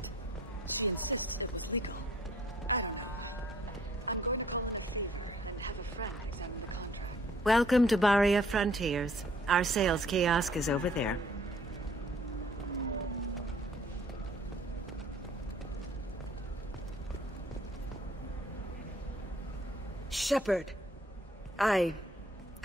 Welcome to Baria Frontiers. Our sales kiosk is over there. Shepard. I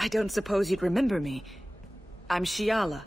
don't suppose you'd remember me. I'm Shiala.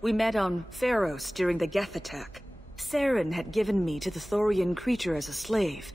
We met on Pharos during the Geth attack. Saren had given me to the Thorian creature as a slave,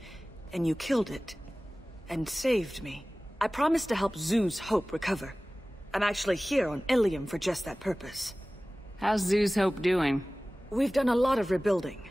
and you killed it. And saved me. I promised to help Zoo's Hope recover. I'm actually here on Ilium for just that purpose. How's Zoo's Hope doing? We've done a lot of rebuilding.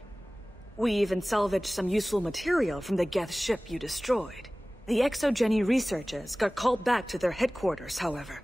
We even salvaged some useful material from the Geth ship you destroyed. The exogeny researchers got called back to their headquarters, however,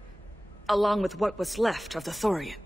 along with what was left of the Thorian.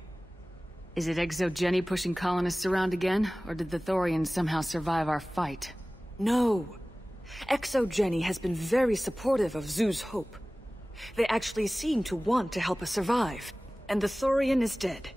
Is it exogeny pushing colonists around again, or did the Thorians somehow survive our fight? No. Exogeny has been very supportive of Zoo's Hope. They actually seem to want to help us survive, and the Thorian is dead.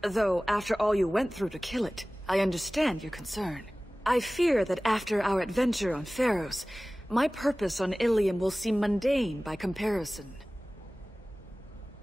Though, after all you went through to kill it, I understand your concern. I fear that after our adventure on Pharos, my purpose on Ilium will seem mundane by comparison.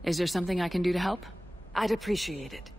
Is there something I can do to help? I'd appreciate it.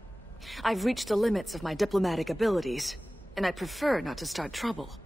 I've reached the limits of my diplomatic abilities, and I prefer not to start trouble.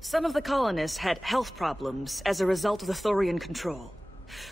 Some of the colonists had health problems as a result of the Thorian control.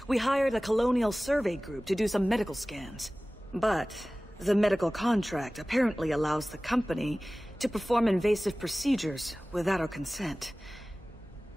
We hired a colonial survey group to do some medical scans. But the medical contract apparently allows the company to perform invasive procedures without our consent.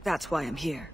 That's why I'm here.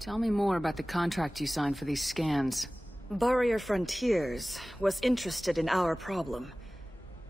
Tell me more about the contract you signed for these scans. Baria Frontiers was interested in our problem.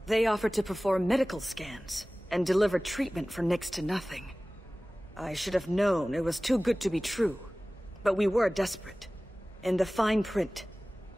They offered to perform medical scans and deliver treatment for next to nothing. I should have known it was too good to be true, but we were desperate. In the fine print,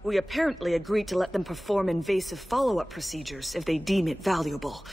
we apparently agreed to let them perform invasive follow-up procedures if they deem it valuable.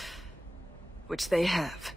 Which they have.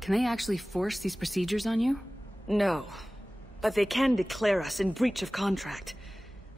Can they actually force these procedures on you? No, but they can declare us in breach of contract.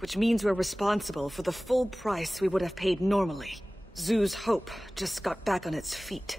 Which means we're responsible for the full price we would have paid normally. Zoo's Hope just got back on its feet.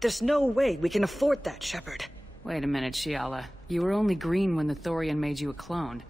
There's no way we can afford that, Shepard. Wait a minute, Shiala. You were only green when the Thorian made you a clone.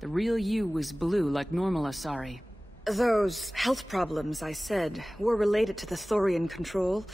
The real you was blue like normal Asari. Those health problems I said were related to the Thorian control.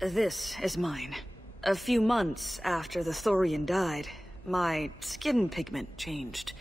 This is mine. A few months after the Thorian died, my skin pigment changed.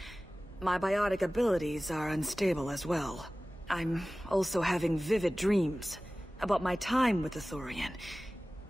My biotic abilities are unstable as well. I'm also having vivid dreams about my time with the Thorian.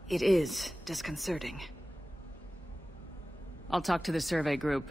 It is disconcerting. I'll talk to the survey group.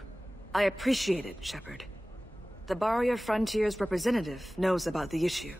I appreciate it, Shepard. The Baria Frontiers representative knows about the issue.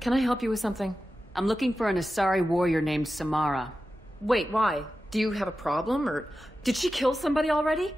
Can I help you with something? I'm looking for an Asari warrior named Samara. Wait, why? Do you have a problem, or did she kill somebody already?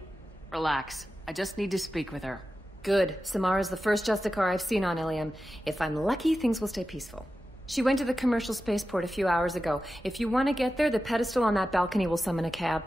Relax. I just need to speak with her. Good. Samara's the first Justicar I've seen on Ilium. If I'm lucky, things will stay peaceful. She went to the commercial spaceport a few hours ago. If you want to get there, the pedestal on that balcony will summon a cab.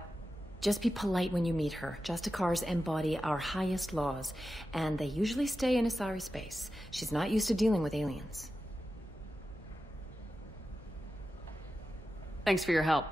Just be polite when you meet her. Justicars embody our highest laws, and they usually stay in Asari space. She's not used to dealing with aliens. Thanks for your help.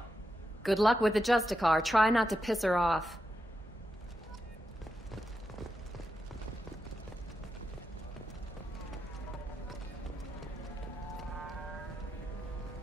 Good luck with the Justicar. Try not to piss her off.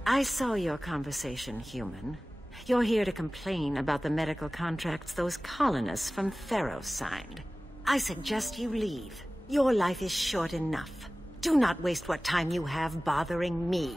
I saw your conversation, human. You're here to complain about the medical contracts those colonists from Theros signed. I suggest you leave. Your life is short enough. Do not waste what time you have bothering me.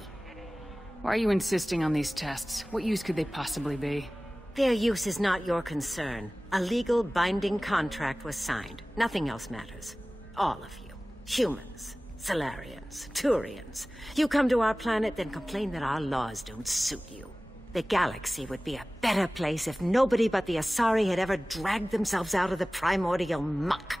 Why are you insisting on these tests? What use could they possibly be? Their use is not your concern. A legal, binding contract was signed. Nothing else matters. All of you. Humans. Solarians. Turians. You come to our planet, then complain that our laws don't suit you. The galaxy would be a better place if nobody but the Asari had ever dragged themselves out of the primordial muck.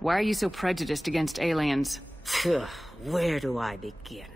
Why are you so prejudiced against aliens? Phew, where do I begin?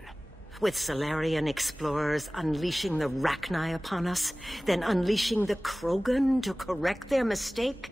With Solarian explorers unleashing the Rachni upon us, then unleashing the Krogan to correct their mistake?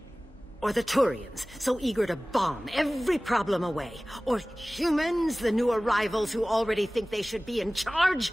Or the Turians, so eager to bomb every problem away? Or humans, the new arrivals who already think they should be in charge?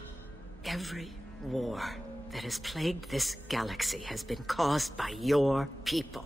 Every war that has plagued this galaxy has been caused by your people.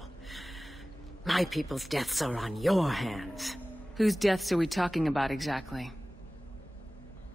My people's deaths are on your hands. Whose deaths are we talking about exactly?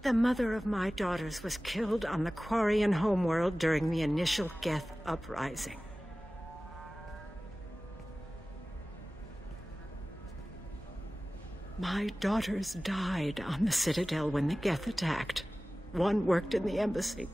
The mother of my daughters was killed on the Quarian homeworld during the initial Geth uprising. My daughters died on the Citadel when the Geth attacked. One worked in the embassy.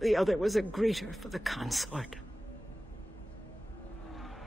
The other was a greeter for the consort.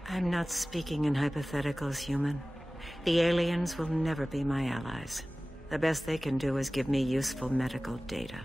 I'm not speaking in hypotheticals, human. The aliens will never be my allies. The best they can do is give me useful medical data.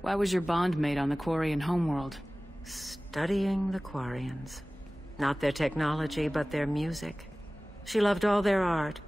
Why was your bond made on the Quarian homeworld? Studying the Quarians. Not their technology, but their music. She loved all their art.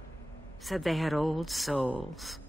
Said they had old souls.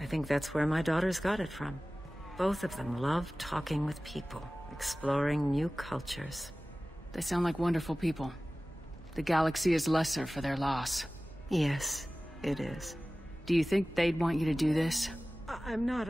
I think that's where my daughters got it from. Both of them loved talking with people, exploring new cultures. They sound like wonderful people. The galaxy is lesser for their loss. Yes, it is. Do you think they'd want you to do this? I'm not.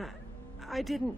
I didn't...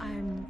I'm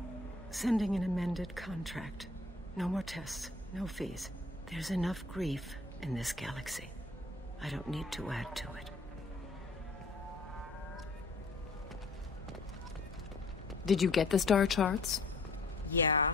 sending an amended contract. No more tests, no fees. There's enough grief in this galaxy. I don't need to add to it. Did you get the star charts? Yeah.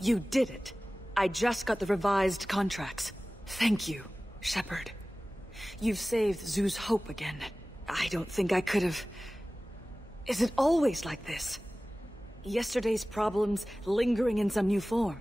You did it. I just got the revised contracts. Thank you, Shepard. You've saved Zoo's hope again. I don't think I could have... Is it always like this? Yesterday's problems lingering in some new form.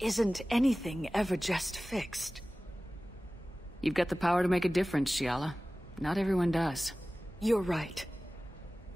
Isn't anything ever just fixed? You've got the power to make a difference, Shiala. Not everyone does. You're right.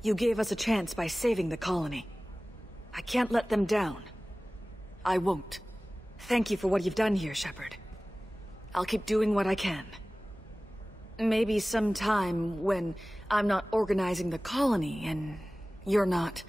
You gave us a chance by saving the colony. I can't let them down. I won't. Thank you for what you've done here, Shepard. I'll keep doing what I can. Maybe sometime when I'm not organizing the colony and you're not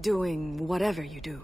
doing whatever you do.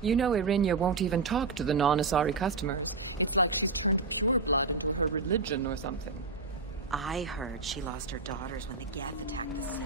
You know Irinia won't even talk to the non-Asari customers. Her religion or something. I heard she lost her daughters when the Geth attacked the city.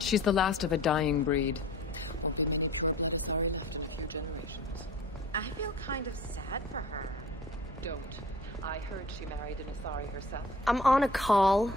She's the last of a dying breed. I feel kind of sad for her. Don't. I heard she married an Asari herself. I'm on a call.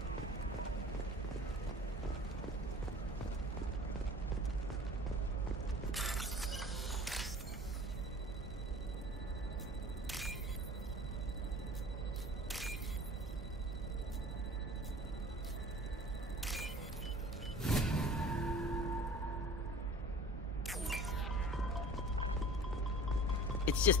It's just,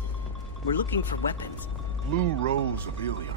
we're looking for weapons. Blue rose of Ilium.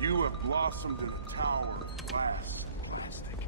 You have blossomed in a tower of glass and plastic.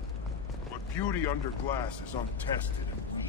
But beauty under glass is untested and weak.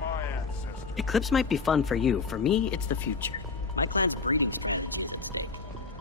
My ancestors. Eclipse might be fun for you. For me, it's the future. My clan's breeding.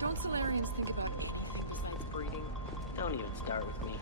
Don't Solarians think about clans breeding? Don't even start with me.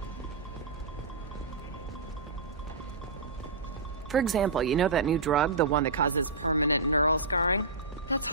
For example, you know that new drug, the one that causes permanent mineral scarring? That's a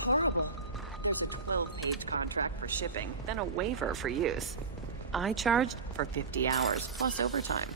12-page contract for shipping, then a waiver for use. I charged for 50 hours, plus overtime.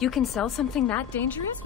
You can sell something that dangerous?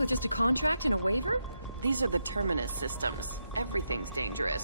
These are the terminus systems. Everything's dangerous.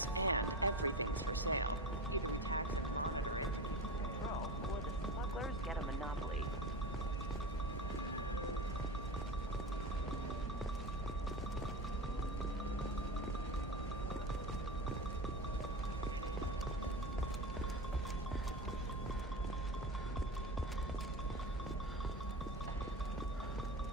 Bro, or the smugglers get a monopoly.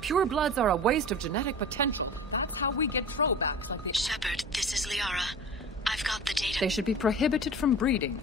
Pure bloods are a waste of genetic potential. That's how we get throwbacks like the... Shepard, this is Liara. I've got the data. They should be prohibited from breeding.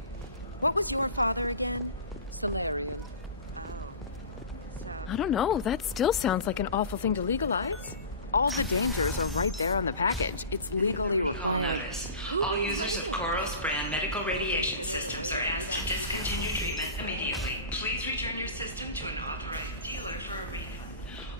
I don't know. That still sounds like an awful thing to legalize. All the dangers are right there on the package. It's legally... Recall notice. All users of Koros brand medical radiation systems are asked to discontinue treatment immediately. Please return your system to an authorized dealer for a refund,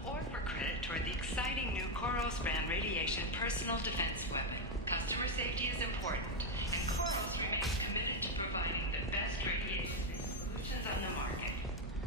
or for credit toward the exciting new Koros brand radiation personal defense weapon. Customer safety is important, and Koros remains committed to providing the best radiation-based solutions on the market.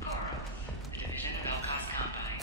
Koros, the division of Elkos Company.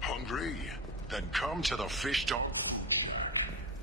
Hungry? Then come to the fish dog.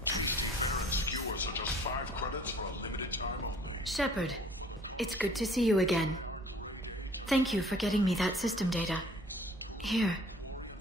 Skewers are just 5 credits for a limited time only. Shepard, it's good to see you again. Thank you for getting me that system data. Here,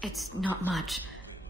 it's not much,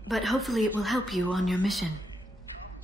but hopefully it will help you on your mission.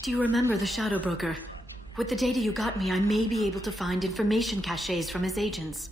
Do you remember the Shadow Broker? With the data you got me, I may be able to find information caches from his agents.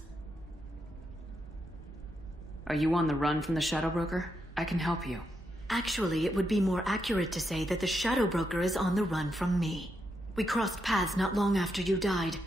Are you on the run from the Shadow Broker? I can help you. Actually, it would be more accurate to say that the Shadow Broker is on the run from me. We crossed paths not long after you died.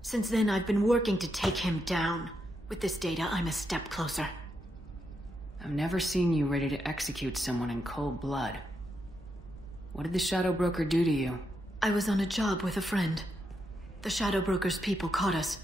Since then, I've been working to take him down. With this data, I'm a step closer. I've never seen you ready to execute someone in cold blood. What did the Shadow Broker do to you? I was on a job with a friend. The Shadow Broker's people caught us.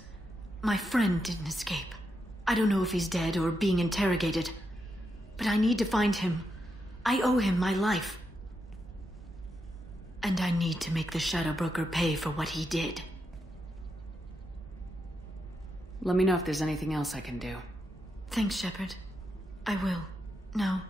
My friend didn't escape. I don't know if he's dead or being interrogated. But I need to find him. I owe him my life. And I need to make the Shadow Broker pay for what he did. Let me know if there's anything else I can do. Thanks, Shepard. I will. Now,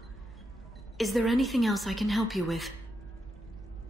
is there anything else I can help you with?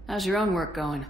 How's your own work going?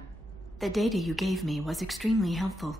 The data you gave me was extremely helpful.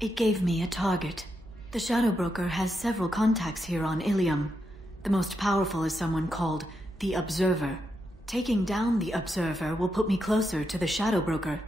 It gave me a target. The Shadow Broker has several contacts here on Ilium. The most powerful is someone called the Observer. Taking down the Observer will put me closer to the Shadow Broker.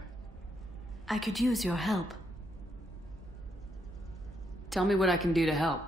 I could use your help. Tell me what I can do to help.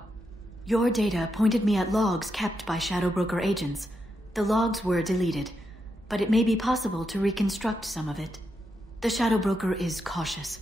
Your data pointed me at logs kept by Shadow Broker agents. The logs were deleted, but it may be possible to reconstruct some of it. The Shadow Broker is cautious.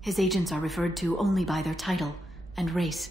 His agents are referred to only by their title and race.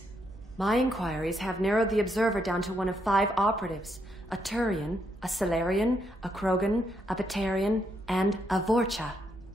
My inquiries have narrowed the Observer down to one of 5 operatives. A Turian, a Solarian, a Krogan, a Batarian, and a Vorcha.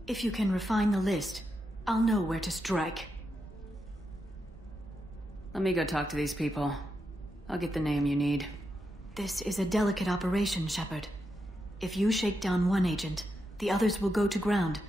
If you can refine the list, I'll know where to strike. Let me go talk to these people. I'll get the name you need. This is a delicate operation, Shepard. If you shake down one agent, the others will go to ground,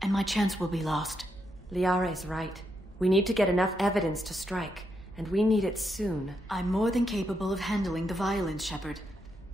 and my chance will be lost. Liara is right. We need to get enough evidence to strike, and we need it soon. I'm more than capable of handling the violence, Shepard.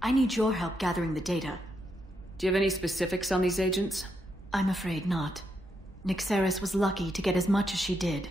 I need your help gathering the data. Do you have any specifics on these agents? I'm afraid not. Nyxeris was lucky to get as much as she did.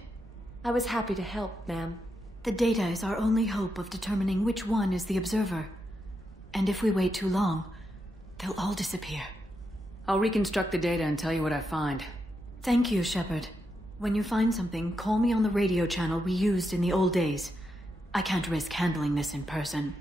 I was happy to help, ma'am. The data is our only hope of determining which one is the observer. And if we wait too long, they'll all disappear. I'll reconstruct the data and tell you what I find. Thank you, Shepard. When you find something, call me on the radio channel we used in the old days. I can't risk handling this in person.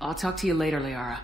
I'll talk to you later, Liara.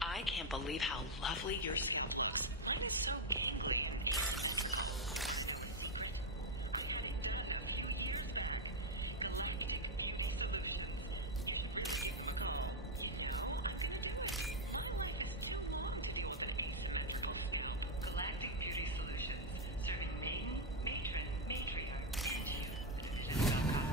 I can't believe how lovely your skin looks. Mine is so gangly and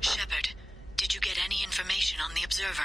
Shepard, did you get any information on the observer?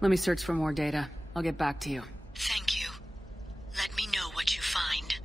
Let me search for more data. I'll get back to you. Thank you. Let me know what you find.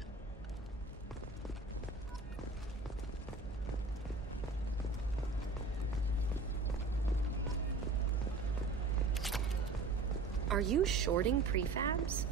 Are you shorting prefabs?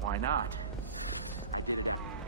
Why not?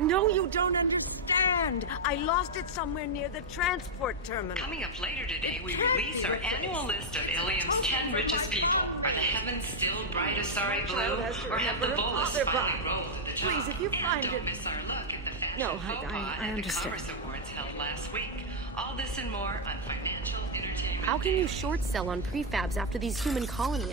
No, you don't understand. I lost it somewhere near the transport terminal. Coming up later today, we release our annual list of Ilium's 10 richest people. Are the heavens still bright Asari blue, or have the Bolas finally rolled to the top? Please, if you find and it... don't miss our look at the fashion No, faux pas I at the understand. Commerce Awards held last week. All this and more on Financial Entertainment. How can you short sell on prefabs after these human colony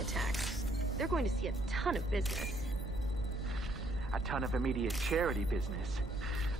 attacks? They're going to see a ton of business. A ton of immediate charity business,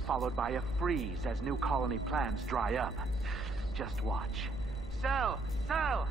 followed by a freeze as new colony plans dry up. Just watch. Sell! Sell!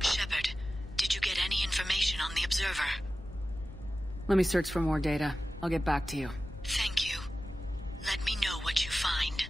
Shepard, did you get any information on the observer? Let me search for more data. I'll get back to you. Thank you. Let me know what you find.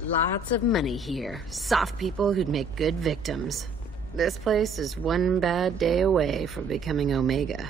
Lots of money here. Soft people who'd make good victims. This place is one bad day away from becoming Omega.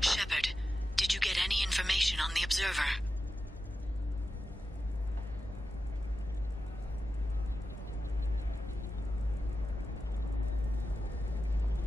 Shepard, did you get any information on the observer?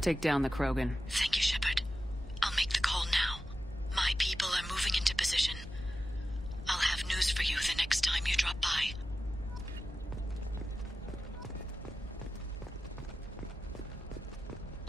Take down the Krogan. Thank you, Shepard. I'll make the call now. My people are moving into position. I'll have news for you the next time you drop by.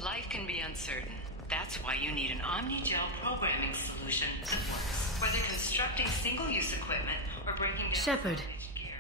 Life can be uncertain. That's why you need an Omni-Gel programming solution that works. Whether constructing single-use equipment or breaking down... Shepard,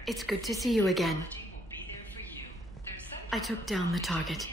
it's good to see you again. I took down the target.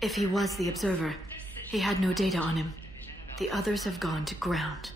If he was the observer, he had no data on him. The others have gone to ground.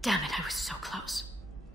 Damn it, I was so close.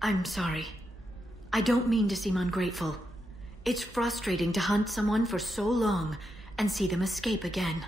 I'm sorry. I don't mean to seem ungrateful. It's frustrating to hunt someone for so long and see them escape again.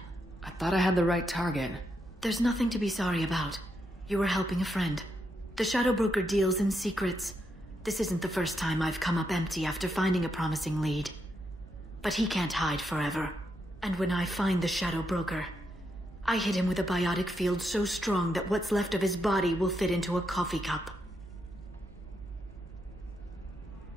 I thought I had the right target. There's nothing to be sorry about. You were helping a friend. The Shadow Broker deals in secrets. This isn't the first time I've come up empty after finding a promising lead. But he can't hide forever. And when I find the Shadow Broker, I hit him with a biotic field so strong that what's left of his body will fit into a coffee cup.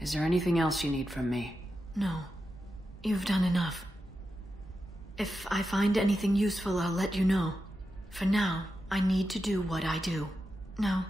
Is there anything else you need from me? No. You've done enough. If I find anything useful, I'll let you know. For now, I need to do what I do. Now,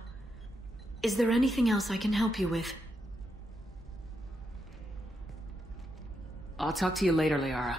is there anything else I can help you with? I'll talk to you later, Liara.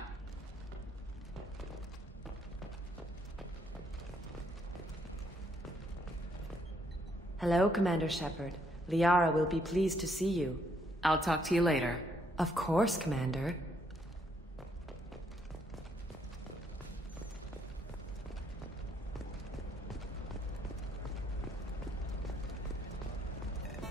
Hello, Commander Shepard. Liara will be pleased to see you. I'll talk to you later. Of course, Commander.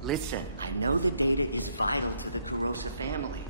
Listen, I know the data is vital to the Corrosa family.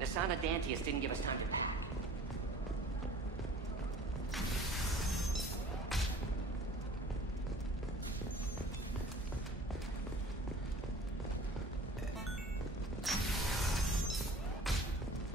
Nasana Dantius didn't give us time to pack.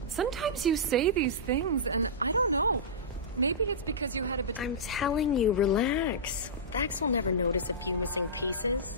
Sometimes you say these things, and I don't know. Maybe it's because you had a bit... I'm telling you, relax. Vax will never notice a few missing pieces.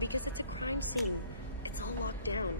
Because it's a crime scene. It's all locked down.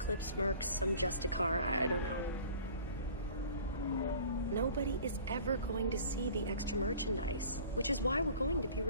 Eclipse works. Nobody is ever going to see the extra merchandise, which is why we're going to...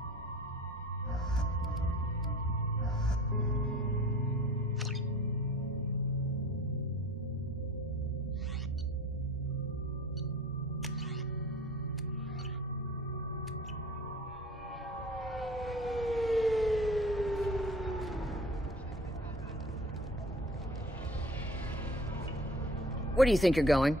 Where do you think you're going?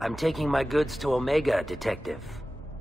I'm taking my goods to Omega, Detective.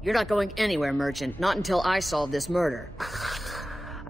You're not going anywhere, Merchant. Not until I solve this murder.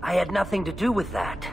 I had nothing to do with that.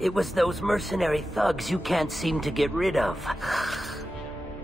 It was those mercenary thugs you can't seem to get rid of.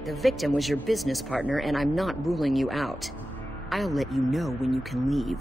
The victim was your business partner, and I'm not ruling you out. I'll let you know when you can leave.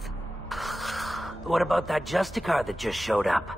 What about that Justicar that just showed up?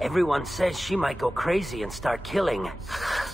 Everyone says she might go crazy and start killing.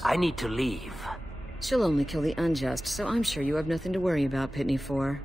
I need to leave. She'll only kill the unjust, so I'm sure you have nothing to worry about, Pitney 4.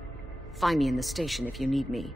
Find me in the station if you need me.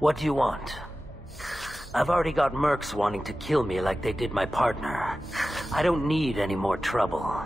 What do you want? I've already got mercs wanting to kill me like they did my partner. I don't need any more trouble.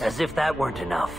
As if that weren't enough,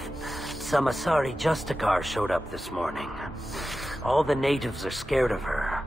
some Asari Justicar showed up this morning. All the natives are scared of her.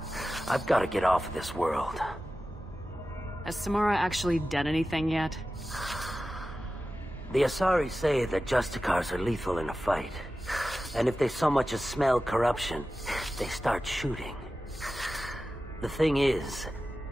I've got to get off of this world. Has Samara actually done anything yet? The Asari say that Justicars are lethal in a fight. And if they so much as smell corruption, they start shooting. The thing is,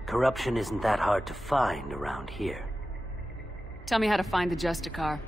corruption isn't that hard to find around here. Tell me how to find the Justicar.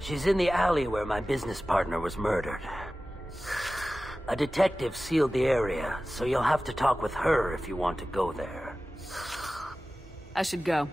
She's in the alley where my business partner was murdered. A detective sealed the area, so you'll have to talk with her if you want to go there. I should go.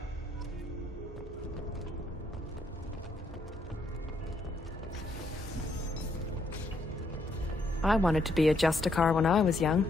I wanted to be a Justicar when I was young.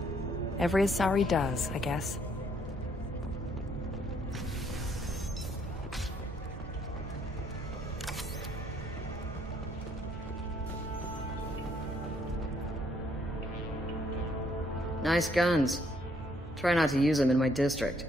Every Asari does, I guess. Nice guns. Try not to use them in my district.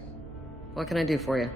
What can I do for you?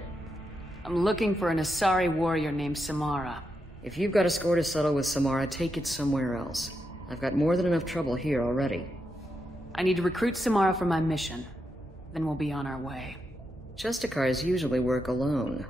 I'm looking for an Asari warrior named Samara. If you've got a score to settle with Samara, take it somewhere else. I've got more than enough trouble here already. I need to recruit Samara for my mission. Then we'll be on our way. Justicars usually work alone,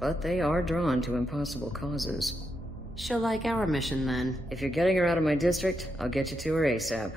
but they are drawn to impossible causes. She'll like our mission, then. If you're getting her out of my district, I'll get you to her ASAP.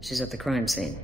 She's at the crime scene.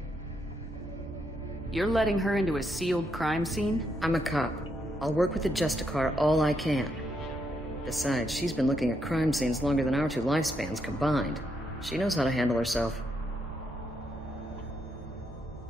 You're letting her into a sealed crime scene? I'm a cop. I'll work with the Justicar all I can. Besides, she's been looking at crime scenes longer than our 2 lifespans combined. She knows how to handle herself.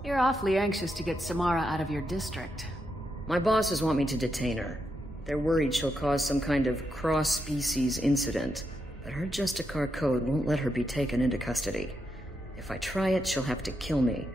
You're awfully anxious to get Samara out of your district. My bosses want me to detain her. They're worried she'll cause some kind of cross-species incident, but her Justicar code won't let her be taken into custody. If I try it, she'll have to kill me.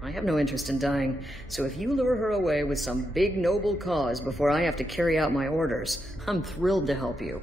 I have no interest in dying, so if you lure her away with some big noble cause before I have to carry out my orders, I'm thrilled to help you.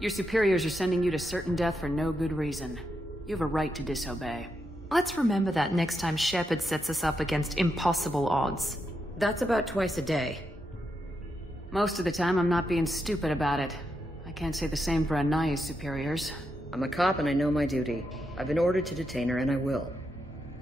Your superiors are sending you to certain death for no good reason. You have a right to disobey. Let's remember that next time Shepard sets us up against impossible odds. That's about twice a day. Most of the time, I'm not being stupid about it. I can't say the same for Anaya's superiors. I'm a cop and I know my duty. I've been ordered to detain her and I will.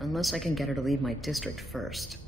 Unless I can get her to leave my district first.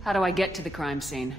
How do I get to the crime scene?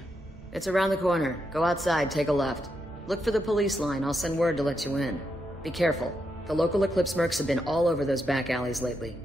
It's around the corner. Go outside, take a left. Look for the police line. I'll send word to let you in. Be careful. The local Eclipse mercs have been all over those back alleys lately.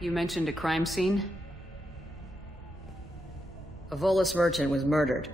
You mentioned a crime scene? A Volus merchant was murdered.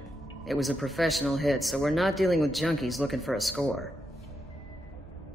It was a professional hit, so we're not dealing with junkies looking for a score.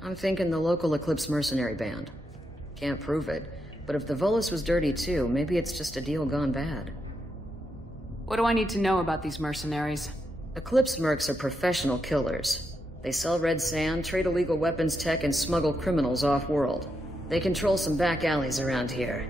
I'm thinking the local Eclipse mercenary band. Can't prove it, but if the Volus was dirty too, maybe it's just a deal gone bad. What do I need to know about these mercenaries? Eclipse mercs are professional killers. They sell red sand, trade illegal weapons tech, and smuggle criminals off-world. They control some back alleys around here.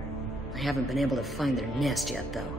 I haven't been able to find their nest yet, though.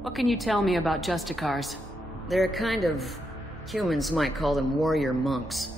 What can you tell me about Justicars? They're a kind of... humans might call them warrior monks.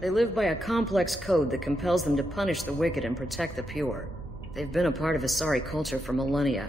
They live by a complex code that compels them to punish the wicked and protect the pure. They've been a part of Asari culture for millennia.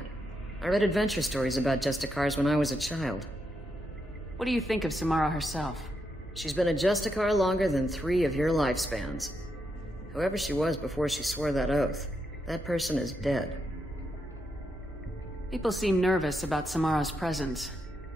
I read adventure stories about Justicars when I was a child. What do you think of Samara herself? She's been a Justicar longer than 3 of your lifespans. Whoever she was before she swore that oath, that person is dead. People seem nervous about Samara's presence.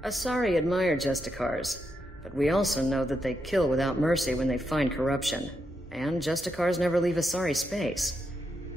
Asari admire Justicars, but we also know that they kill without mercy when they find corruption. And Justicars never leave Asari space.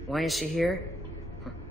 Why is she here?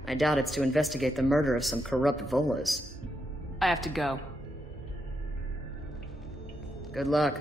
I doubt it's to investigate the murder of some corrupt Volas. I have to go. Good luck.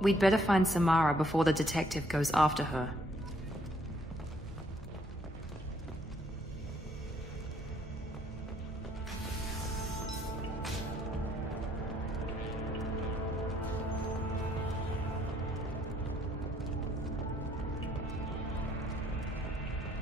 We'd better find Samara before the detective goes after her.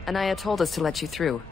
Anaya told us to let you through.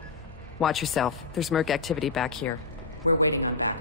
Watch yourself. There's merc activity back here. We're waiting on backup.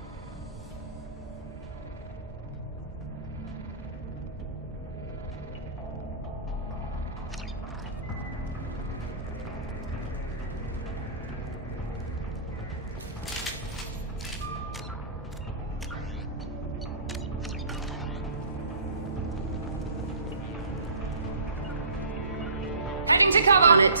On it.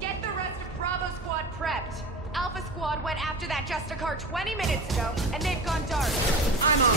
Get the rest of Bravo Squad prepped. Alpha Squad went after that Justicar 20 minutes ago, and they've gone dark. I'm on.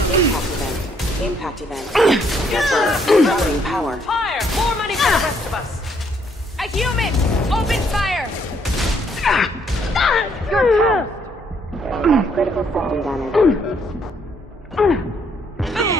Impact event. Powering power. Fire! More money for the rest of us. A human! Open fire! You're Critical system damage.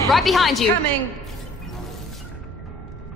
Right behind you. Coming.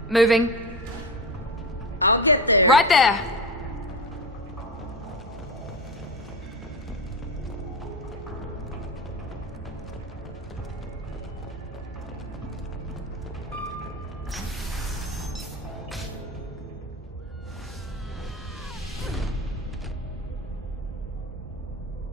Moving. I'll get there. Right there.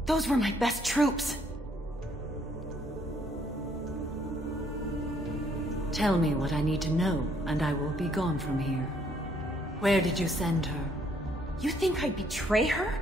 Those were my best troops. Tell me what I need to know, and I will be gone from here. Where did you send her? You think I'd betray her?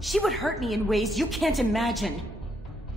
She would hurt me in ways you can't imagine.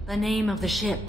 The name of the ship.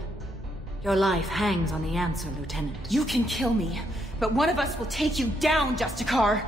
Your life hangs on the answer, Lieutenant. You can kill me, but one of us will take you down, Justicar!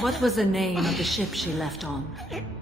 What was the name of the ship she left on?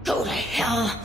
Go to hell!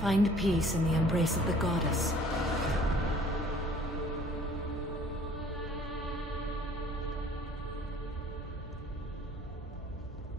Find peace in the embrace of the goddess.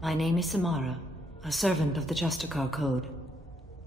My name is Samara, a servant of the Justicar Code.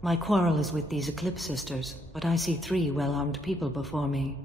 My quarrel is with these Eclipse Sisters, but I see 3 well-armed people before me.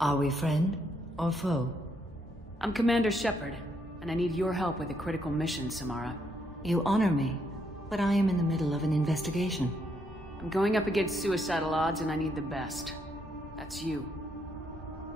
Are we friend or foe? I'm Commander Shepard, and I need your help with a critical mission, Samara. You honor me, but I am in the middle of an investigation. I'm going up against suicidal odds, and I need the best. That's you.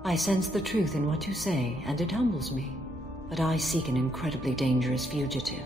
I sense the truth in what you say, and it humbles me. But I seek an incredibly dangerous fugitive.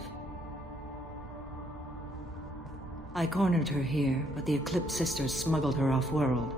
I cornered her here, but the Eclipse Sisters smuggled her off-world.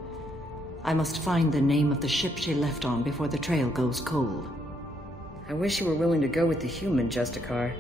I must find the name of the ship she left on before the trail goes cold. I wish you were willing to go with the human, Justicar.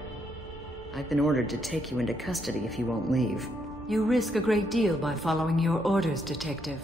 I've been ordered to take you into custody if you won't leave. You risk a great deal by following your orders, Detective.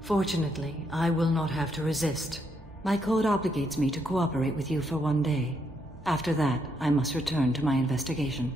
Fortunately, I will not have to resist. My code obligates me to cooperate with you for 1 day. After that, I must return to my investigation.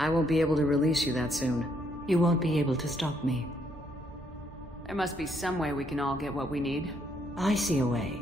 I won't be able to release you that soon. You won't be able to stop me. There must be some way we can all get what we need. I see a way.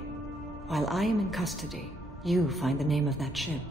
While I am in custody, you find the name of that ship.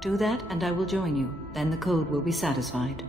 Do that, and I will join you. Then the code will be satisfied.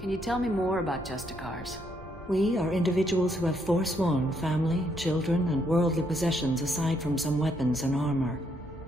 Can you tell me more about Justicars? We are individuals who have forsworn family, children, and worldly possessions aside from some weapons and armor.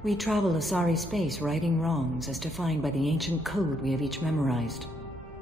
We travel Asari space righting wrongs as defined by the ancient code we have each memorized.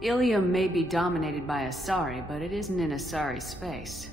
Ilium may be dominated by Asari, but it isn't in Asari space.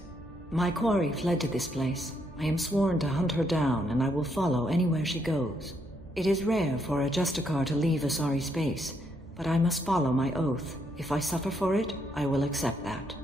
My quarry fled to this place. I am sworn to hunt her down, and I will follow anywhere she goes. It is rare for a Justicar to leave Asari space, but I must follow my oath. If I suffer for it, I will accept that.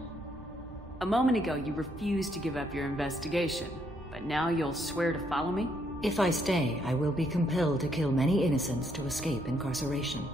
A moment ago, you refused to give up your investigation, but now you'll swear to follow me? If I stay, I will be compelled to kill many innocents to escape incarceration.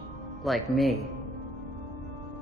Like me.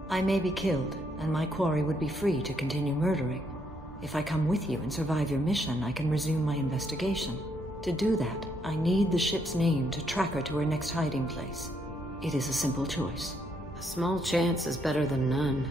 I may be killed, and my quarry would be free to continue murdering. If I come with you and survive your mission, I can resume my investigation. To do that, I need the ship's name to track her to her next hiding place. It is a simple choice. A small chance is better than none.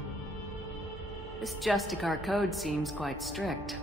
This Justicar code seems quite strict.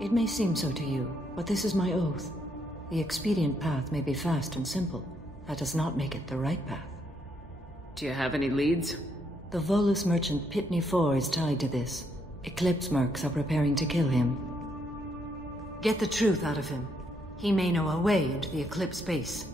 It may seem so to you, but this is my oath. The expedient path may be fast and simple. That does not make it the right path. Do you have any leads? The Volus merchant Pitney 4 is tied to this. Eclipse mercs are preparing to kill him. Get the truth out of him. He may know a way into the Eclipse base.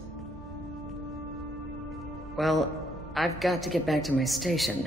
Well, I've got to get back to my station.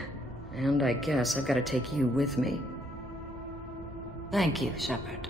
And I guess I've got to take you with me. Thank you, Shepard.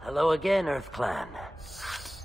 Hello again, Earth Clan.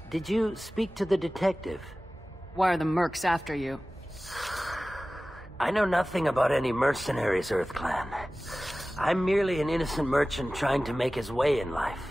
Did you speak to the detective? Why are the mercs after you? I know nothing about any mercenaries, Earth Clan. I'm merely an innocent merchant trying to make his way in life.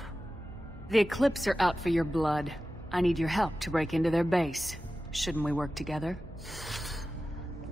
The Eclipse are out for your blood. I need your help to break into their base. Shouldn't we work together?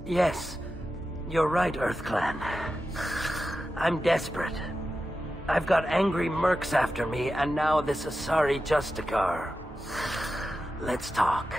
Yes, you're right, Earth Clan. I'm desperate. I've got angry mercs after me, and now this Asari Justicar. Let's talk.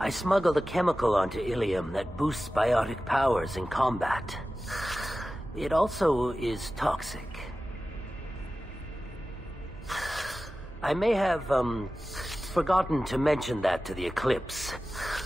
I smuggled a chemical onto Ilium that boosts biotic powers in combat. It also is toxic. I may have, forgotten to mention that to the Eclipse,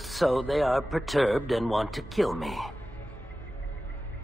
so they are perturbed and want to kill me.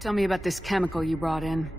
Tell me about this chemical you brought in.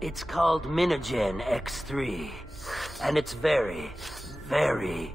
It's called Minogen X3, and it's very, very,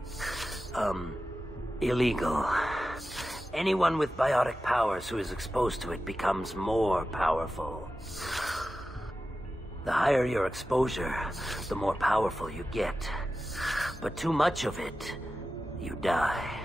illegal. Anyone with biotic powers who is exposed to it becomes more powerful. The higher your exposure, the more powerful you get. But too much of it, you die.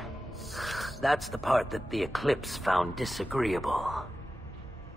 That's the part that the Eclipse found disagreeable.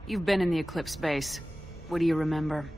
You've been in the Eclipse base. What do you remember?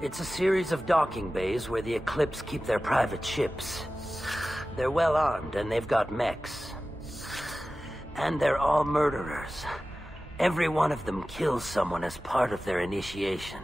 It's a series of docking bays where the Eclipse keep their private ships. They're well armed and they've got mechs. And they're all murderers. Every one of them kills someone as part of their initiation.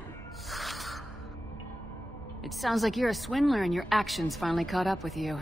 It sounds like you're a swindler and your actions finally caught up with you.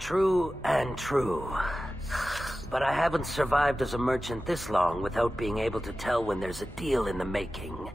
True and true. But I haven't survived as a merchant this long without being able to tell when there's a deal in the making.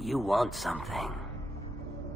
You want something.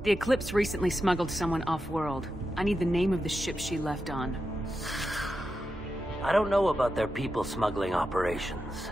The Eclipse recently smuggled someone off-world. I need the name of the ship she left on. I don't know about their people smuggling operations.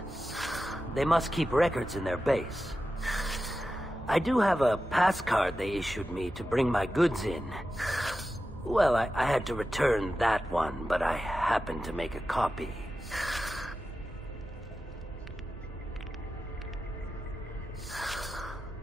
They must keep records in their base. I do have a pass card they issued me to bring my goods in. Well, I had to return that one, but I happened to make a copy.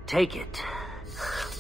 Take it,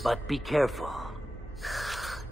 but be careful.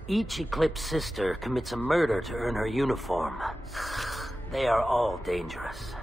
Each Eclipse sister commits a murder to earn her uniform. They are all dangerous.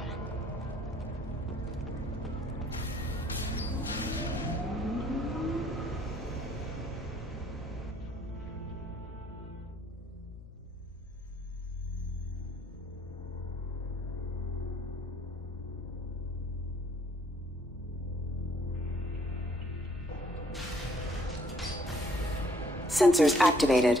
Sensors activated.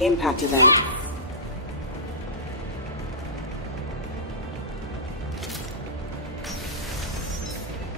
Impact event.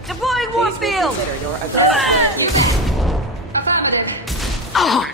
Deploying Warfield!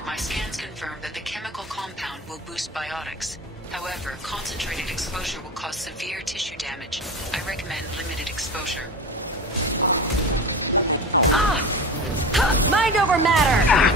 My scans confirm that the chemical compound will boost biotics. However, concentrated exposure will cause severe tissue damage. I recommend limited exposure. Mind over matter!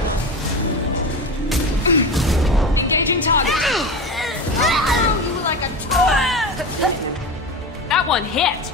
Engaging target. You like a toy! That one hit!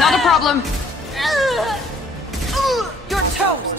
Not a problem. You're toast!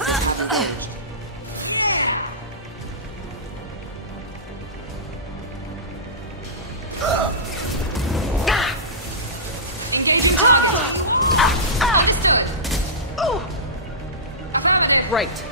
Right.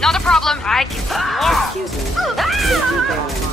Not a problem. I can. Excuse me. Safety bearing.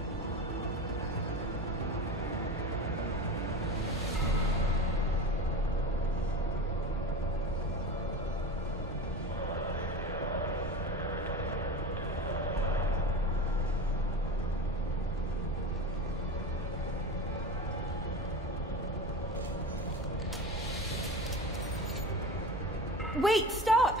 Wait, stop!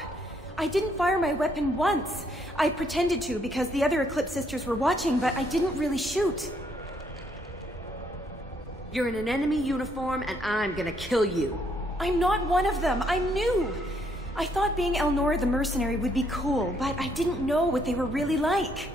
I didn't fire my weapon once. I pretended to because the other Eclipse sisters were watching, but I didn't really shoot. You're in an enemy uniform, and I'm gonna kill you. I'm not one of them. I'm new. I thought being Elnora the mercenary would be cool, but I didn't know what they were really like.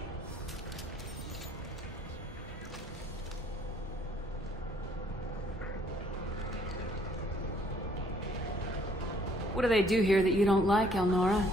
What do they do here that you don't like, Elnora?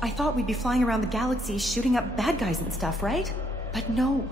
I thought we'd be flying around the galaxy shooting up bad guys and stuff, right? But no.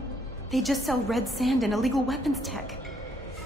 They just sell red sand and illegal weapons tech.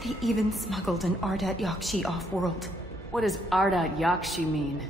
They even smuggled an Ardat Yakshi off-world. What does Ardat Yakshi mean?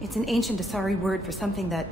It's an ancient Asari word for something that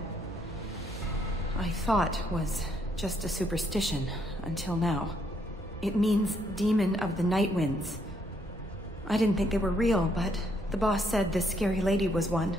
I thought was just a superstition until now. It means demon of the night winds. I didn't think they were real, but the boss said this scary lady was one.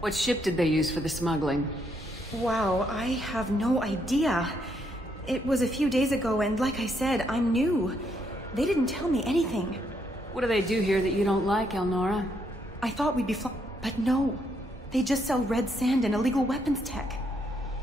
What ship did they use for the smuggling? Wow, I have no idea. It was a few days ago, and like I said, I'm new. They didn't tell me anything. What do they do here that you don't like, Elnora? I thought we'd be but no. They just sell red sand and illegal weapons tech.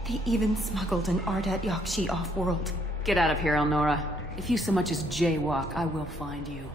They even smuggled an Ardat Yakshi off-world. Get out of here, Elnora. If you so much as jaywalk, I will find you.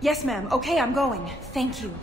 Yes, ma'am. Okay, I'm going. Thank you.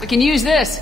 We can use this!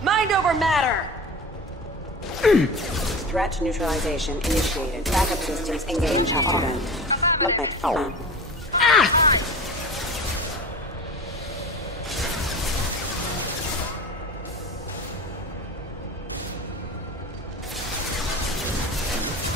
Mind over matter! Threat neutralization initiated. Backup systems engaged. Event.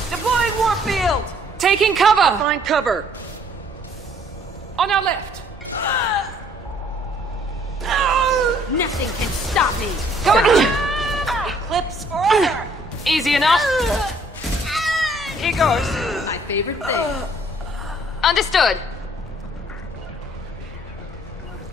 Deploying warfield! Taking cover! Find cover! On our left! Nothing can stop me! Going! Eclipse forever! Easy enough! Here goes! My favorite thing. Understood!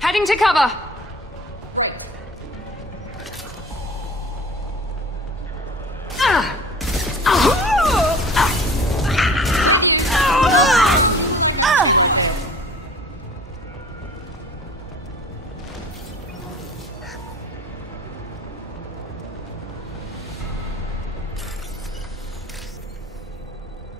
Heading to cover!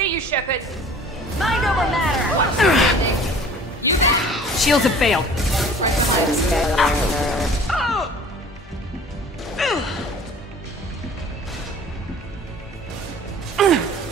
You, Shepard. Mind over matter! Shields have failed.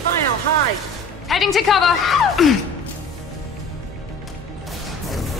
Final hide. Heading to cover.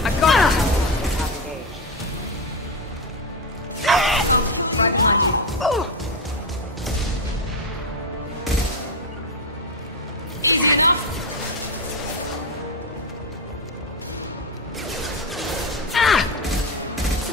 I got it.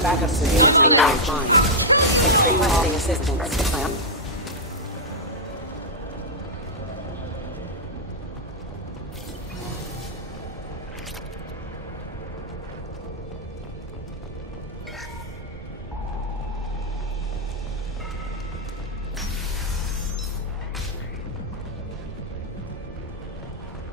Backup systems engaged. Requesting assistance.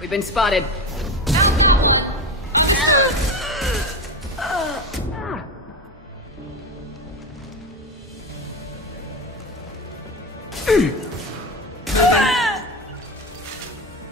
We've been spotted.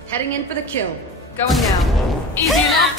Heading in for the kill. Going now. Easy enough.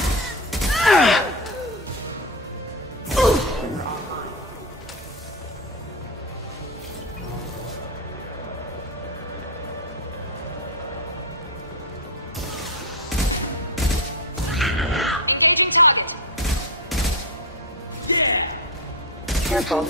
You're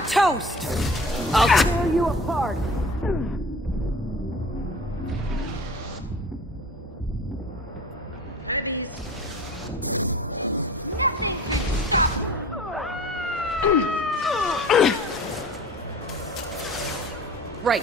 toast! I'll tear you apart! Right.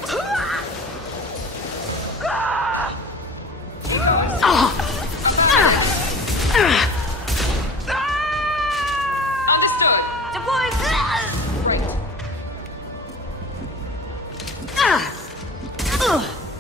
Understood. Deploy.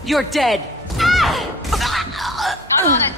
You're dead. I'm on it.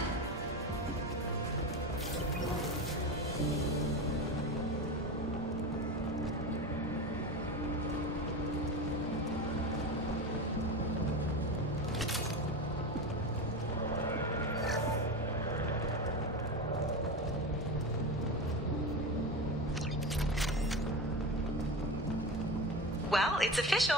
Well, it's official.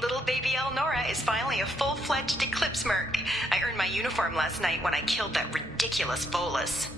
Little baby Elnora is finally a full-fledged Eclipse merc. I earned my uniform last night when I killed that ridiculous Volus.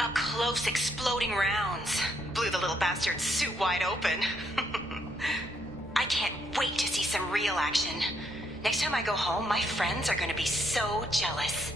Up close, exploding rounds. Blew the little bastard's suit wide open. I can't wait to see some real action. Next time I go home, my friends are gonna be so jealous.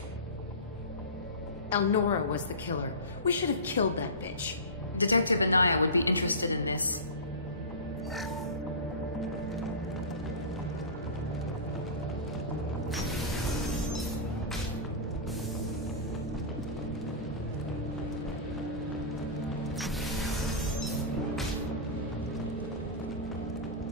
Elnora was the killer. We should have killed that bitch. Detective Anaya would be interested in this.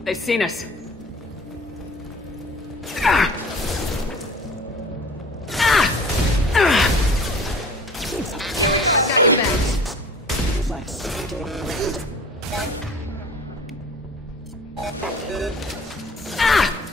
They've seen us. I've got your back.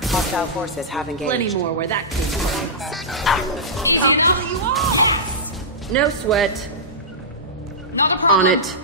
Hostile forces have engaged. Plenty more where that came from. I'll kill you all! No sweat. Not a problem. On it.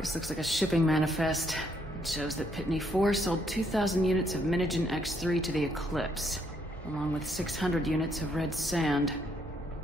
This looks like a shipping manifest. It shows that Pitney 4 sold 2,000 units of Minigen X3 to the Eclipse, along with 600 units of red sand.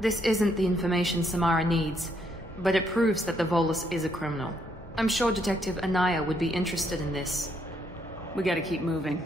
This isn't the information Samara needs, but it proves that the Volus is a criminal. I'm sure Detective Anaya would be interested in this. We gotta keep moving.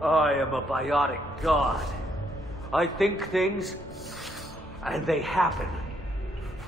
I am a biotic god. I think things, and they happen.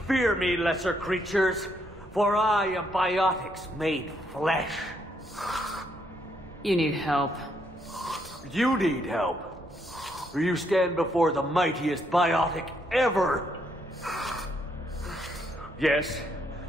Fear me, lesser creatures. For I am biotics made flesh. You need help. You need help. You stand before the mightiest biotic ever. Yes,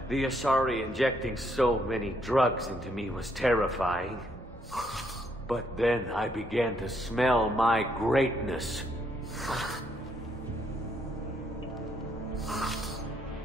the Asari injecting so many drugs into me was terrifying. But then I began to smell my greatness.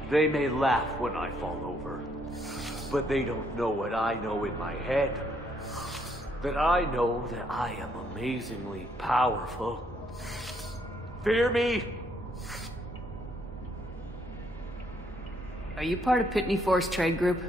They may laugh when I fall over, but they don't know what I know in my head. That I know that I am amazingly powerful. Fear me? Are you part of Pitney Force Trade Group?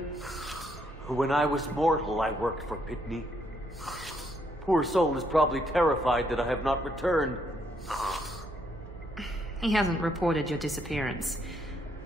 When I was mortal, I worked for Pitney. Poor soul is probably terrified that I have not returned. He hasn't reported your disappearance.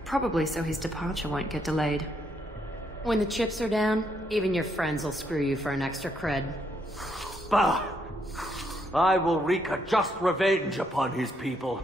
Probably so his departure won't get delayed. When the chips are down, even your friends will screw you for an extra cred. Bah! I will wreak a just revenge upon his people.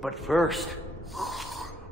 But first,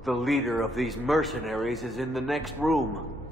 the leader of these mercenaries is in the next room.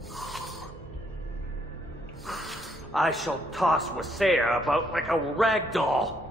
I shall toss Wasea about like a rag doll.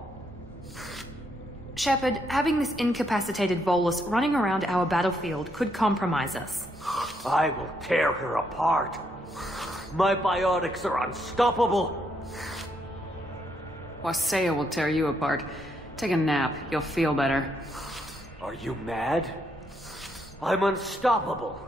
Shepard, having this incapacitated Volus running around our battlefield could compromise us. I will tear her apart. My biotics are unstoppable. Wasea will tear you apart. Take a nap, you'll feel better. Are you mad? I'm unstoppable.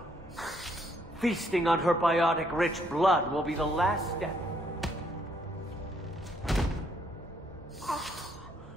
Feasting on her biotic-rich blood will be the last step.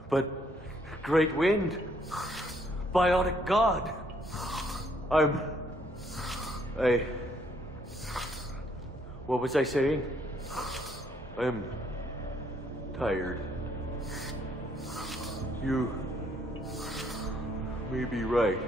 But, Great Wind, Biotic God, what was I saying? I'm tired. You may be right.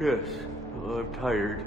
Yes, I'm tired.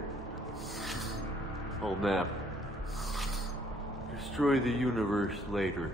I'll nap. Destroy the universe later.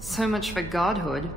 So much for godhood.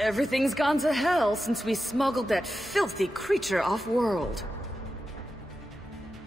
Everything's gone to hell since we smuggled that filthy creature off-world.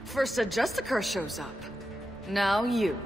First a Justicar shows up. Now you.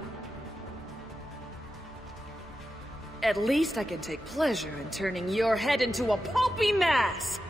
At least I can take pleasure in turning your head into a pulpy mass!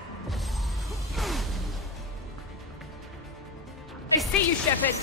I see you, Shepard!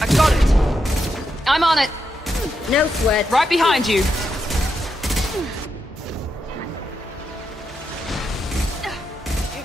I got it! I'm on it! No sweat. Right behind you. If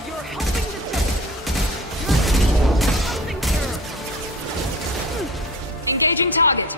you're helping the Justicar, you're something terrible. Engaging target.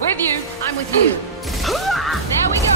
With you. I'm with you. There we go.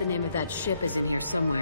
The name of that ship is here somewhere.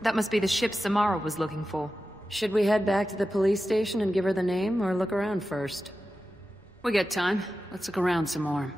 That must be the ship Samara was looking for. Should we head back to the police station and give her the name, or look around first? We got time. Let's look around some more.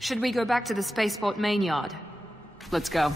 Should we go back to the spaceport main yard? Let's go.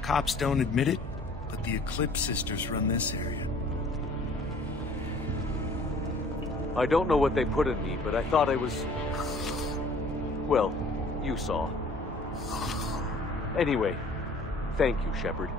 Cops don't admit it, but the Eclipse sisters run this area. I don't know what they put in me, but I thought I was... well, you saw. Anyway, thank you, Shepard.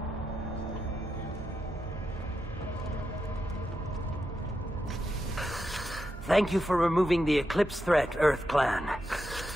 Thank you for removing the Eclipse threat, Earth Clan.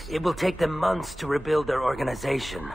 It will take them months to rebuild their organization.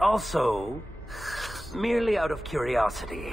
Also, merely out of curiosity,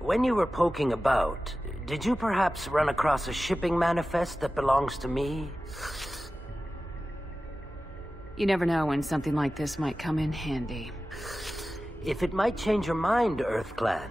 when you were poking about, did you perhaps run across a shipping manifest that belongs to me? You never know when something like this might come in handy. If it might change your mind, Earth Clan,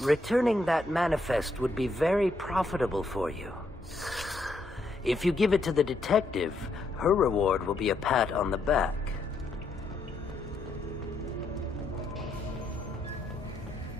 returning that manifest would be very profitable for you. If you give it to the detective, her reward will be a pat on the back.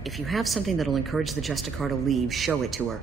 If you have something that'll encourage the Justicar to leave, show it to her.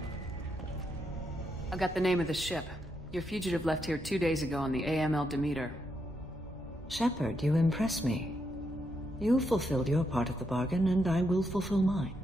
I got the name of the ship. Your fugitive left here 2 days ago on the AML Demeter. Shepard, you impress me. You fulfilled your part of the bargain, and I will fulfill mine.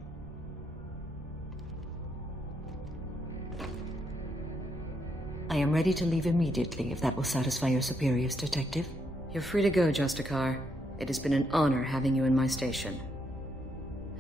I am ready to leave immediately, if that will satisfy your superiors, Detective. You're free to go, Justicar. It has been an honor having you in my station.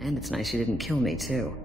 And it's nice you didn't kill me, too.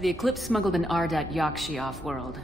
The Eclipse smuggled an Ardat Yakshi off-world.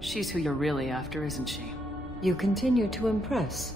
She's who you're really after, isn't she? You continue to impress.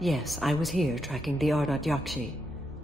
Yes, I was here tracking the Ardat Yakshi.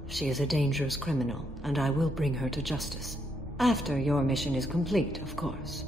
She is a dangerous criminal, and I will bring her to justice. After your mission is complete, of course.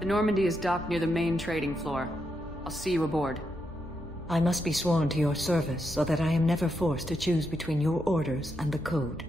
The Normandy is docked near the main trading floor. I'll see you aboard. I must be sworn to your service so that I am never forced to choose between your orders and the Code.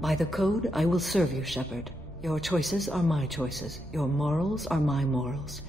By the Code, I will serve you, Shepard. Your choices are my choices. Your morals are my morals.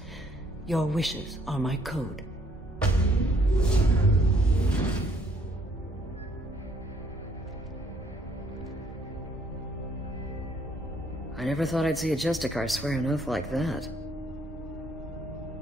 Your wishes are my code. I never thought I'd see a Justicar swear an oath like that.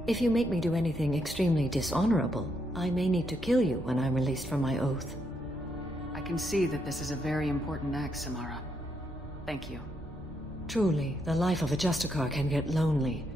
If you make me do anything extremely dishonorable, I may need to kill you when I'm released from my oath. I can see that this is a very important act, Samara. Thank you. Truly, the life of a Justicar can get lonely.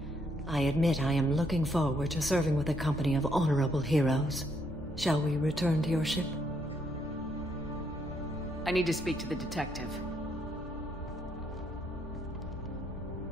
I admit I am looking forward to serving with a company of honorable heroes. Shall we return to your ship? I need to speak to the detective.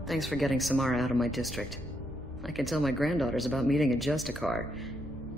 Thanks for getting Samara out of my district. I can tell my granddaughters about meeting a Justicar,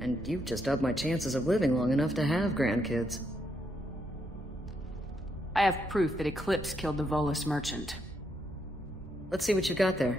and you've just upped my chances of living long enough to have grandkids. I have proof that Eclipse killed the Volus merchant. Let's see what you got there.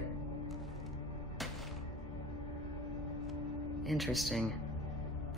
Interesting.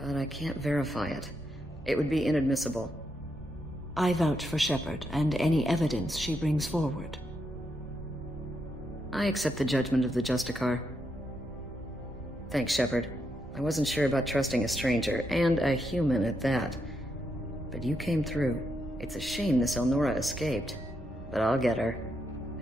But I can't verify it. It would be inadmissible. I vouch for Shepard and any evidence she brings forward. I accept the judgment of the Justicar. Thanks, Shepard. I wasn't sure about trusting a stranger, and a human at that. But you came through. It's a shame this Elnora escaped. But I'll get her.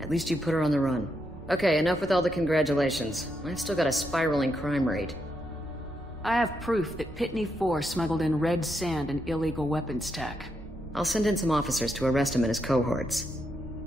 At least you put her on the run. Okay, enough with all the congratulations. I've still got a spiraling crime rate. I have proof that Pitney 4 smuggled in red sand and illegal weapons tech. I'll send in some officers to arrest him and his cohorts.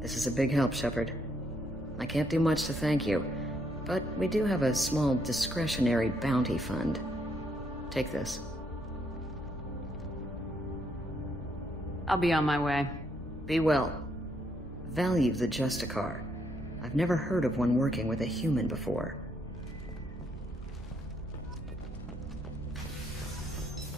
This is a big help, Shepard. I can't do much to thank you, but we do have a small discretionary bounty fund. Take this. I'll be on my way. Be well. Value the Justicar. I've never heard of one working with a human before.